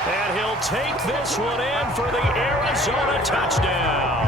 And he'll take this one in for the Arizona touchdown.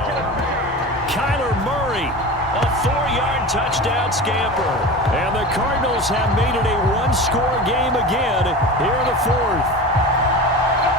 Kyler Murray, a 4-yard touchdown scamper. And the Cardinals have made it a 1-score game again here in the 4th.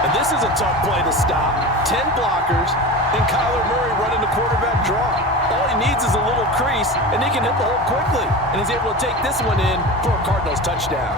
And this is a tough play to stop. 10 blockers, and Kyler Murray running the quarterback draw. All he needs is a little crease, and he can hit the hole quickly. And he's able to take this one in for a Cardinals touchdown.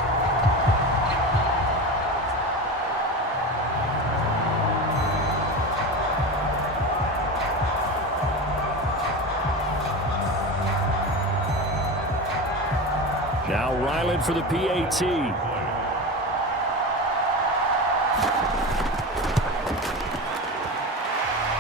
Now Ryland for the PAT.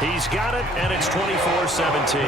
He's got it, and it's 24-17.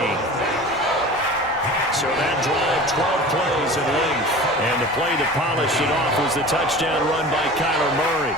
So that drive, 12 plays in length. And the play that polished it off was the touchdown run by Kyler Murray.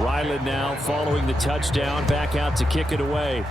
Ryland now following the touchdown, back out to kick it away.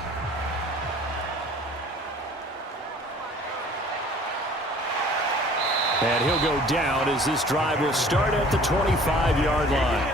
And he'll go down as this drive will start at the 25-yard line.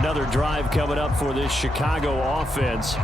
Another drive coming up for this Chicago offense.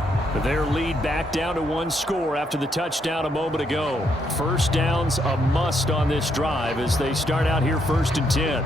Their lead back down to 1 score after the touchdown a moment ago. First down's a must on this drive as they start out here 1st and 10.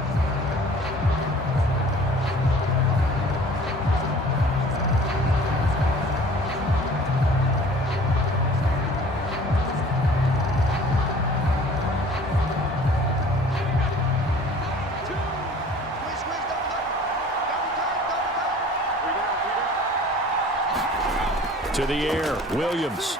To the air, Williams.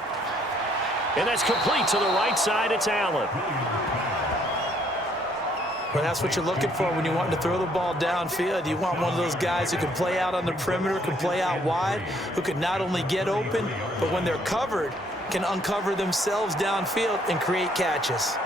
And that's complete to the right side. It's Allen. Well, that's what you're looking for when you want to throw the ball downfield. You want one of those guys who can play out on the perimeter, can play out wide, who can not only get open, but when they're covered, can uncover themselves downfield and create catches.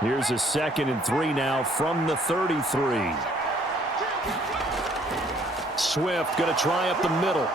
Here's a 2nd and 3 now from the 33. Swift going to try up the middle.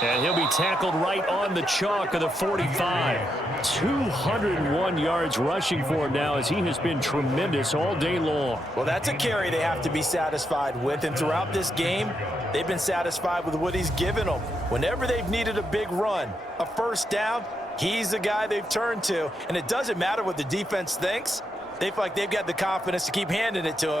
And he'll be tackled right on the chalk of the 45. 201 yards rushing for him now as he has been tremendous all day long. Well, that's a carry they have to be satisfied with. And throughout this game, they've been satisfied with what he's given them. Whenever they've needed a big run, a first down, he's the guy they've turned to. And it doesn't matter what the defense thinks. They feel like they've got the confidence to keep handing it to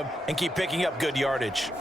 him and keep picking up good yardage.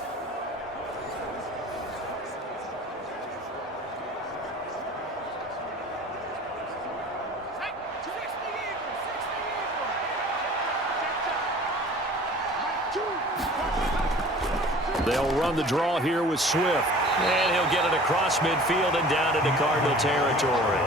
They'll run the draw here with Swift. And he'll get it across midfield and down into Cardinal territory.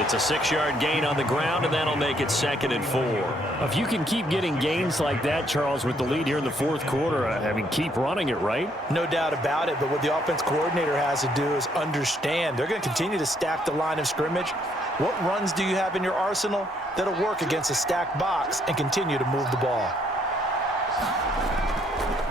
It's a 6-yard gain on the ground, and that'll make it 2nd and 4. If you can keep getting gains like that, Charles, with the lead here in the 4th quarter, I mean, keep running it, right? No doubt about it, but what the offense coordinator has to do is understand. They're going to continue to stack the line of scrimmage. What runs do you have in your arsenal that'll work against a stacked box and continue to move the ball?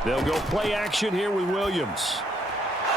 They'll go play action here with Williams.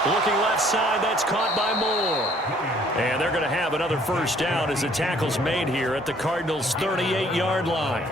Looking left side, that's caught by Moore. And they're going to have another first down as the tackle's made here at the Cardinals' 38-yard line.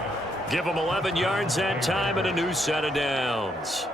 Give them 11 yards that time and a new set of downs.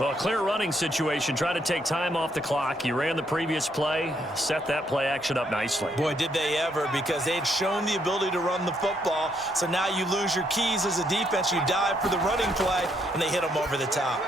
Well, a clear running situation. Try to take time off the clock. You ran the previous play, set that play action up nicely. Boy, did they ever, because they'd shown the ability to run the football. So now you lose your keys as a defense. You dive for the running play, and they hit them over the top.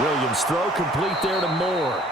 Williams throw complete there to Moore.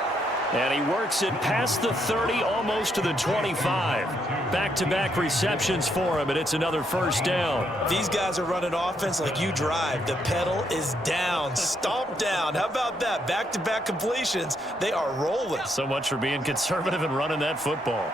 And he works it past the 30, almost to the 25. Back-to-back receptions for him, and it's another first down. These guys are running offense like you drive. The pedal is down, stomp down. How about that? Back-to-back completions. They are rolling. So much for being conservative and running that football.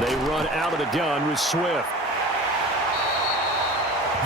They run out of the gun with Swift.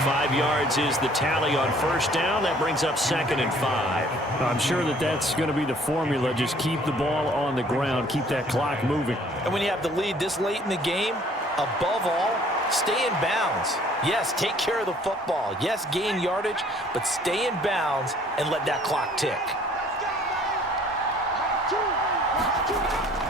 5 yards is the tally on first down. That brings up 2nd and 5. I'm sure that's going to be the formula. Just keep the ball on the ground. Keep that clock moving. And when you have the lead this late in the game, above all, stay in bounds. Yes, take care of the football. Yes, gain yardage, but stay in bounds and let that clock tick.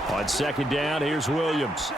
On 2nd down, here's Williams.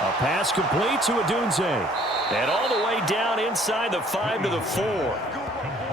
A pass complete to Adunze. And all the way down inside the 5 to the 4.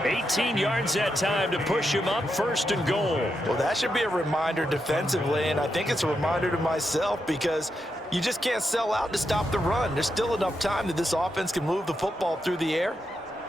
18 yards that time to push him up, 1st and goal. Well, that should be a reminder defensively, and I think it's a reminder to myself because you just can't sell out to stop the run. There's still enough time that this offense can move the football through the air,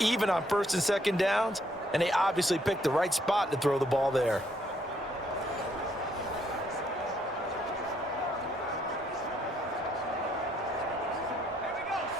even on 1st and 2nd downs, and they obviously picked the right spot to throw the ball there.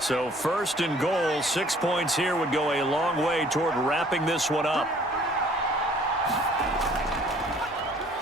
So 1st and goal, 6 points here would go a long way toward wrapping this one up.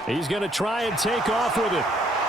He's going to try and take off with it.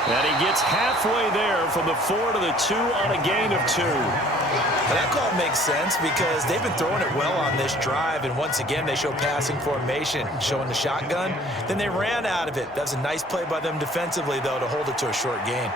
And he gets halfway there from the 4 to the 2 on a gain of 2. And that call makes sense because they've been throwing it well on this drive, and once again they show passing formation, showing the shotgun. Then they ran out of it. That was a nice play by them defensively, though, to hold it to a short gain.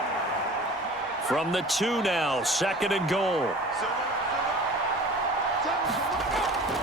From the 2 now, 2nd and goal.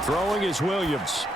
Throwing is Williams.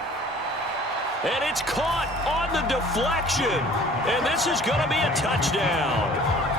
And it's caught on the deflection. And this is going to be a touchdown.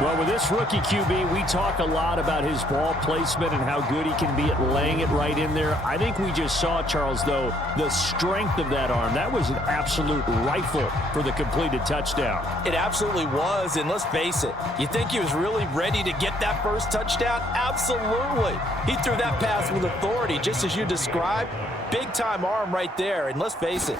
Well, with this rookie QB, we talk a lot about his ball placement and how good he can be at laying it right in there. I think we just saw, Charles, though, the strength of that arm. That was an absolute rifle for the completed touchdown. It absolutely was, and let's face it, you think he was really ready to get that first touchdown? Absolutely. He threw that pass with authority, just as you described. Big-time arm right there, and let's face it,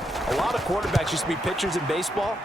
a lot of quarterbacks used to be pitchers in baseball.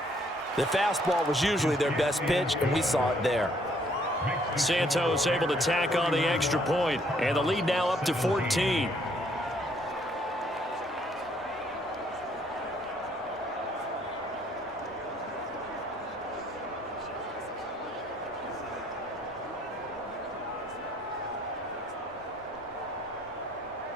The fastball was usually their best pitch, and we saw it there. Santos able to tack on the extra point, and the lead now up to 14.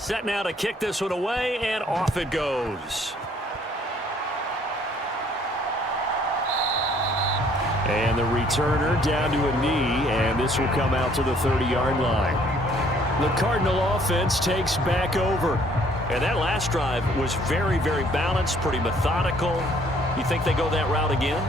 Set now to kick this one away, and off it goes. And the returner down to a knee, and this will come out to the 30-yard line. The Cardinal offense takes back over. And that last drive was very, very balanced, pretty methodical. You think they go that route again?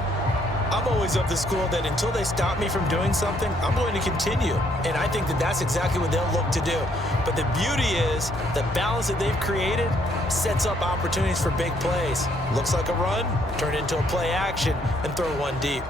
I'm always of the school that until they stop me from doing something, I'm going to continue. And I think that that's exactly what they'll look to do. But the beauty is the balance that they've created sets up opportunities for big plays. Looks like a run, turn into a play action, and throw one deep.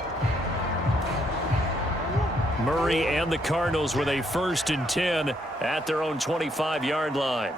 Murray and the Cardinals with a 1st and 10 at their own 25-yard line.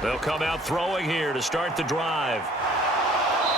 They'll come out throwing here to start the drive.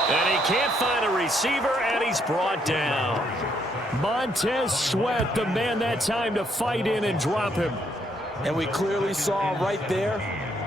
And he can't find a receiver, and he's brought down. Montez Sweat, the man that time to fight in and drop him. And we clearly saw right there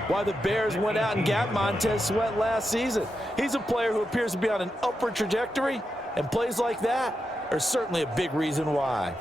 why the Bears went out and got Montez Sweat last season. He's a player who appears to be on an upward trajectory, and plays like that are certainly a big reason why.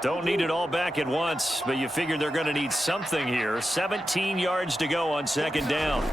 Don't need it all back at once, but you figure they're going to need something here. 17 yards to go on 2nd down.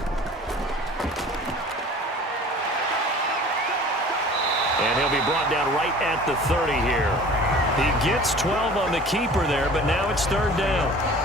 And he'll be brought down right at the 30 here. He gets 12 on the keeper there, but now it's 3rd down.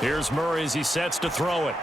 Here's Murray as he sets to throw it.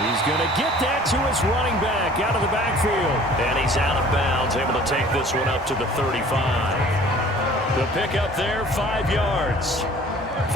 He's going to get that to his running back out of the backfield. And he's out of bounds, able to take this one up to the 35. The pickup there, 5 yards.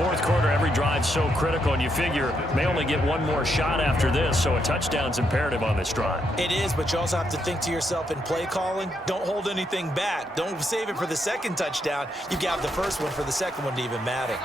4th quarter, every drive so critical, and you figure may only get one more shot after this, so a touchdown's imperative on this drive. It is, but you also have to think to yourself in play calling, don't hold anything back. Don't save it for the 2nd touchdown. You got the 1st one for the 2nd one to even matter.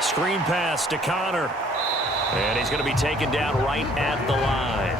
Screen pass to Connor. And he's going to be taken down right at the line.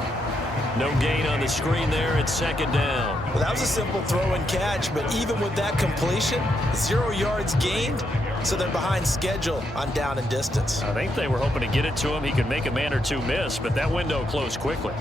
No gain on the screen there at 2nd down. Well, that was a simple throw and catch, but even with that completion, 0 yards gained, so they're behind schedule on down and distance. I think they were hoping to get it to him. He could make a man or two miss, but that window closed quickly.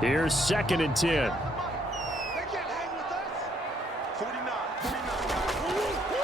Here's 2nd and 10.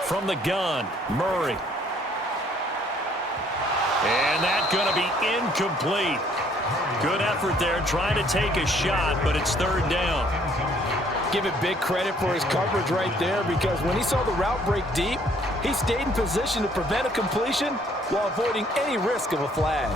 From the gun, Murray. And that's going to be incomplete. Good effort there, trying to take a shot, but it's 3rd down. Give it big credit for his coverage right there, because when he saw the route break deep, he stayed in position to prevent a completion while avoiding any risk of a flag.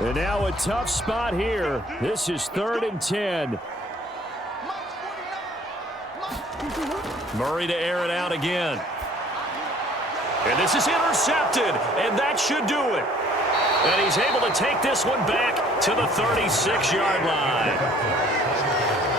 And now a tough spot here. This is 3rd and 10. Murray to air it out again. And this is intercepted, and that should do it. And he's able to take this one back to the 36-yard line.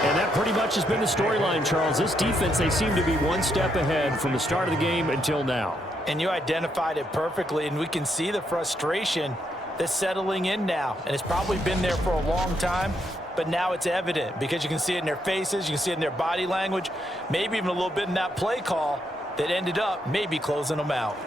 And that pretty much has been the storyline, Charles. This defense, they seem to be one step ahead from the start of the game until now. And you identified it perfectly, and we can see the frustration that's settling in now. And it's probably been there for a long time, but now it's evident because you can see it in their faces, you can see it in their body language, maybe even a little bit in that play call that ended up maybe closing them out.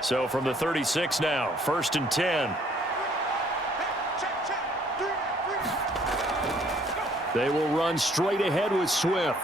So from the 36 now, 1st and 10. They will run straight ahead with Swift.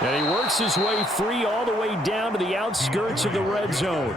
And he works his way free all the way down to the outskirts of the red zone.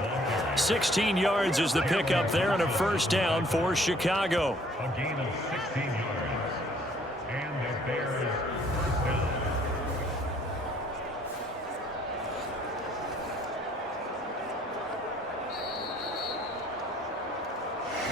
16 yards is the pickup there, and a 1st down for Chicago. A gain of 16 yards. And the Bears first down.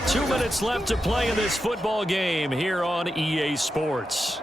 Two minutes left to play in this football game here on EA Sports.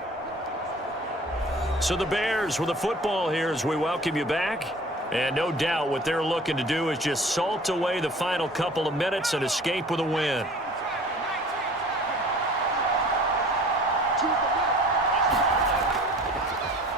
So the Bears with the football here as we welcome you back. And no doubt what they're looking to do is just salt away the final couple of minutes and escape with a win.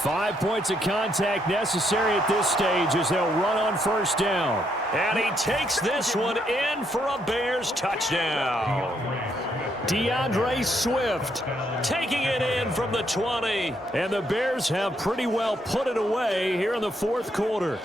Five points of contact necessary at this stage as they'll run on first down. And he takes this one in for a Bears touchdown. DeAndre Swift Taking it in from the 20. and the Bears have pretty well put it away here in the fourth quarter.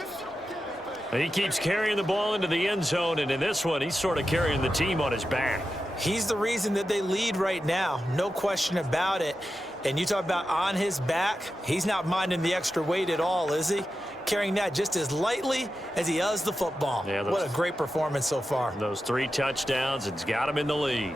He keeps carrying the ball into the end zone, and in this one, he's sort of carrying the team on his back. He's the reason that they lead right now, no question about it. And you talk about on his back, he's not minding the extra weight at all, is he? Carrying that just as lightly as he does the football. Yeah, what a great performance so far. Those 3 touchdowns, it's got him in the lead.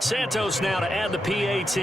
Santos now to add the PAT.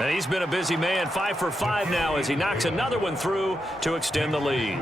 And he's been a busy man, 5 for 5 now as he knocks another one through to extend the lead.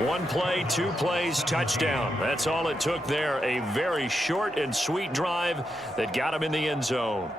1 play, 2 plays, touchdown. That's all it took there. A very short and sweet drive that got him in the end zone.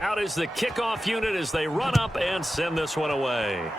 Out is the kickoff unit as they run up and send this one away.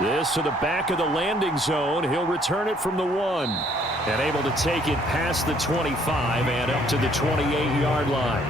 This to the back of the landing zone. He'll return it from the 1. And able to take it past the 25 and up to the 28-yard line.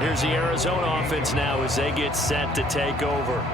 Here's the Arizona offense now as they get set to take over.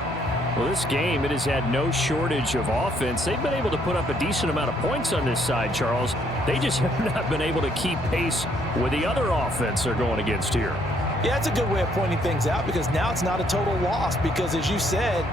Well, this game, it has had no shortage of offense. They've been able to put up a decent amount of points on this side, Charles. They just have not been able to keep pace with the other offense they're going against here. Yeah, it's a good way of pointing things out because now it's not a total loss because, as you said,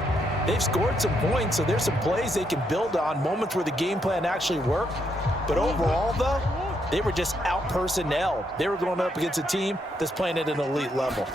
they've scored some points, so there's some plays they can build on, moments where the game plan actually worked. But overall, though, they were just out-personnel. They were going up against a team that's playing at an elite level.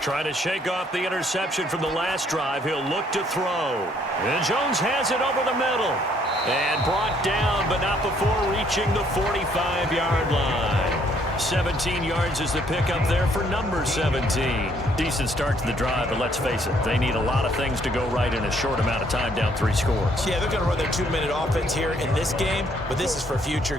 Trying to shake off the interception from the last drive. He'll look to throw. And Jones has it over the middle. And brought down, but not before reaching the 45-yard line. 17 yards is the pickup there for number 17. Decent start to the drive, but let's face it, they need a lot of things to go right in a short amount of time, down 3 scores. Yeah, they're going to run their 2-minute offense here in this game, but this is for future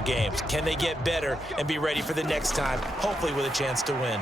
games. Can they get better and be ready for the next time, hopefully with a chance to win?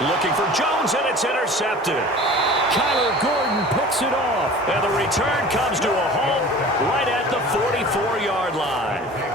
Looking for Jones, and it's intercepted. Kyler Gordon picks it off. And the return comes to a halt right at the 44-yard line.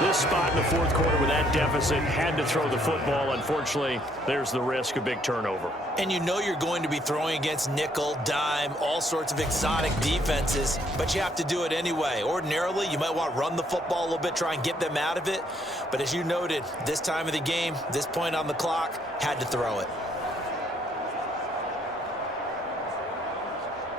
This spot in the fourth quarter with that deficit had to throw the football. Unfortunately, there's the risk of big turnover. And you know you're going to be throwing against nickel, dime, all sorts of exotic defenses, but you have to do it anyway. Ordinarily, you might want to run the football a little bit, try and get them out of it. But as you noted, this time of the game, this point on the clock, had to throw it.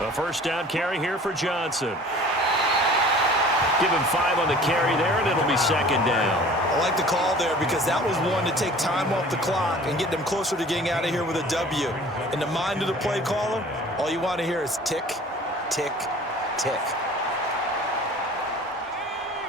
A first down carry here for Johnson. Give him 5 on the carry there, and it'll be second down. I like the call there because that was one to take time off the clock and get them closer to getting out of here with a W. In the mind of the play caller, all you want to hear is tick, tick, tick.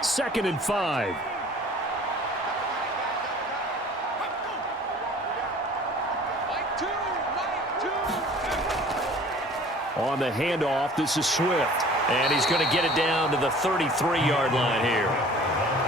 2nd and 5. On the handoff, this is Swift. And he's going to get it down to the 33-yard line here.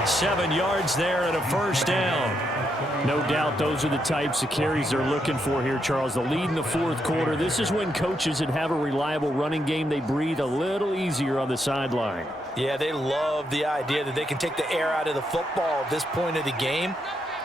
7 yards there and a first down. No doubt those are the types of carries they're looking for here, Charles. The lead in the fourth quarter. This is when coaches that have a reliable running game, they breathe a little easier on the sideline. Yeah, they love the idea that they can take the air out of the football at this point of the game.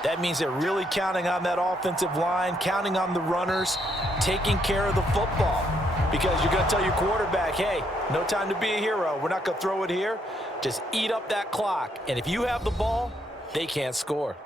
That means they're really counting on that offensive line, counting on the runners, taking care of the football. because you're going to tell your quarterback, hey, no time to be a hero. We're not going to throw it here. Just eat up that clock. And if you have the ball, they can't score.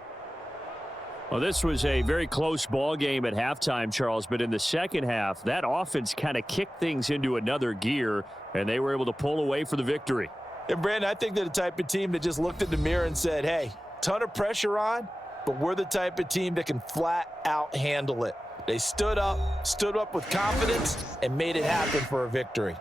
Well, this was a very close ball game at halftime, Charles, but in the second half, that offense kind of kicked things into another gear, and they were able to pull away for the victory. And, Brandon, I think they're the type of team that just looked in the mirror and said, hey, ton of pressure on, but we're the type of team that can flat out handle it. They stood up with confidence, and made it happen for a victory.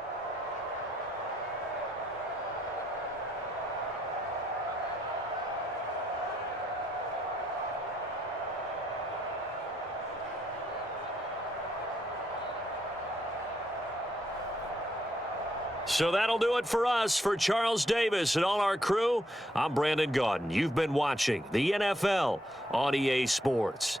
So that'll do it for us. For Charles Davis and all our crew, I'm Brandon Gaudin. You've been watching the NFL on EA Sports.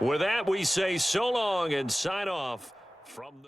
With that, we say so long and sign off from the...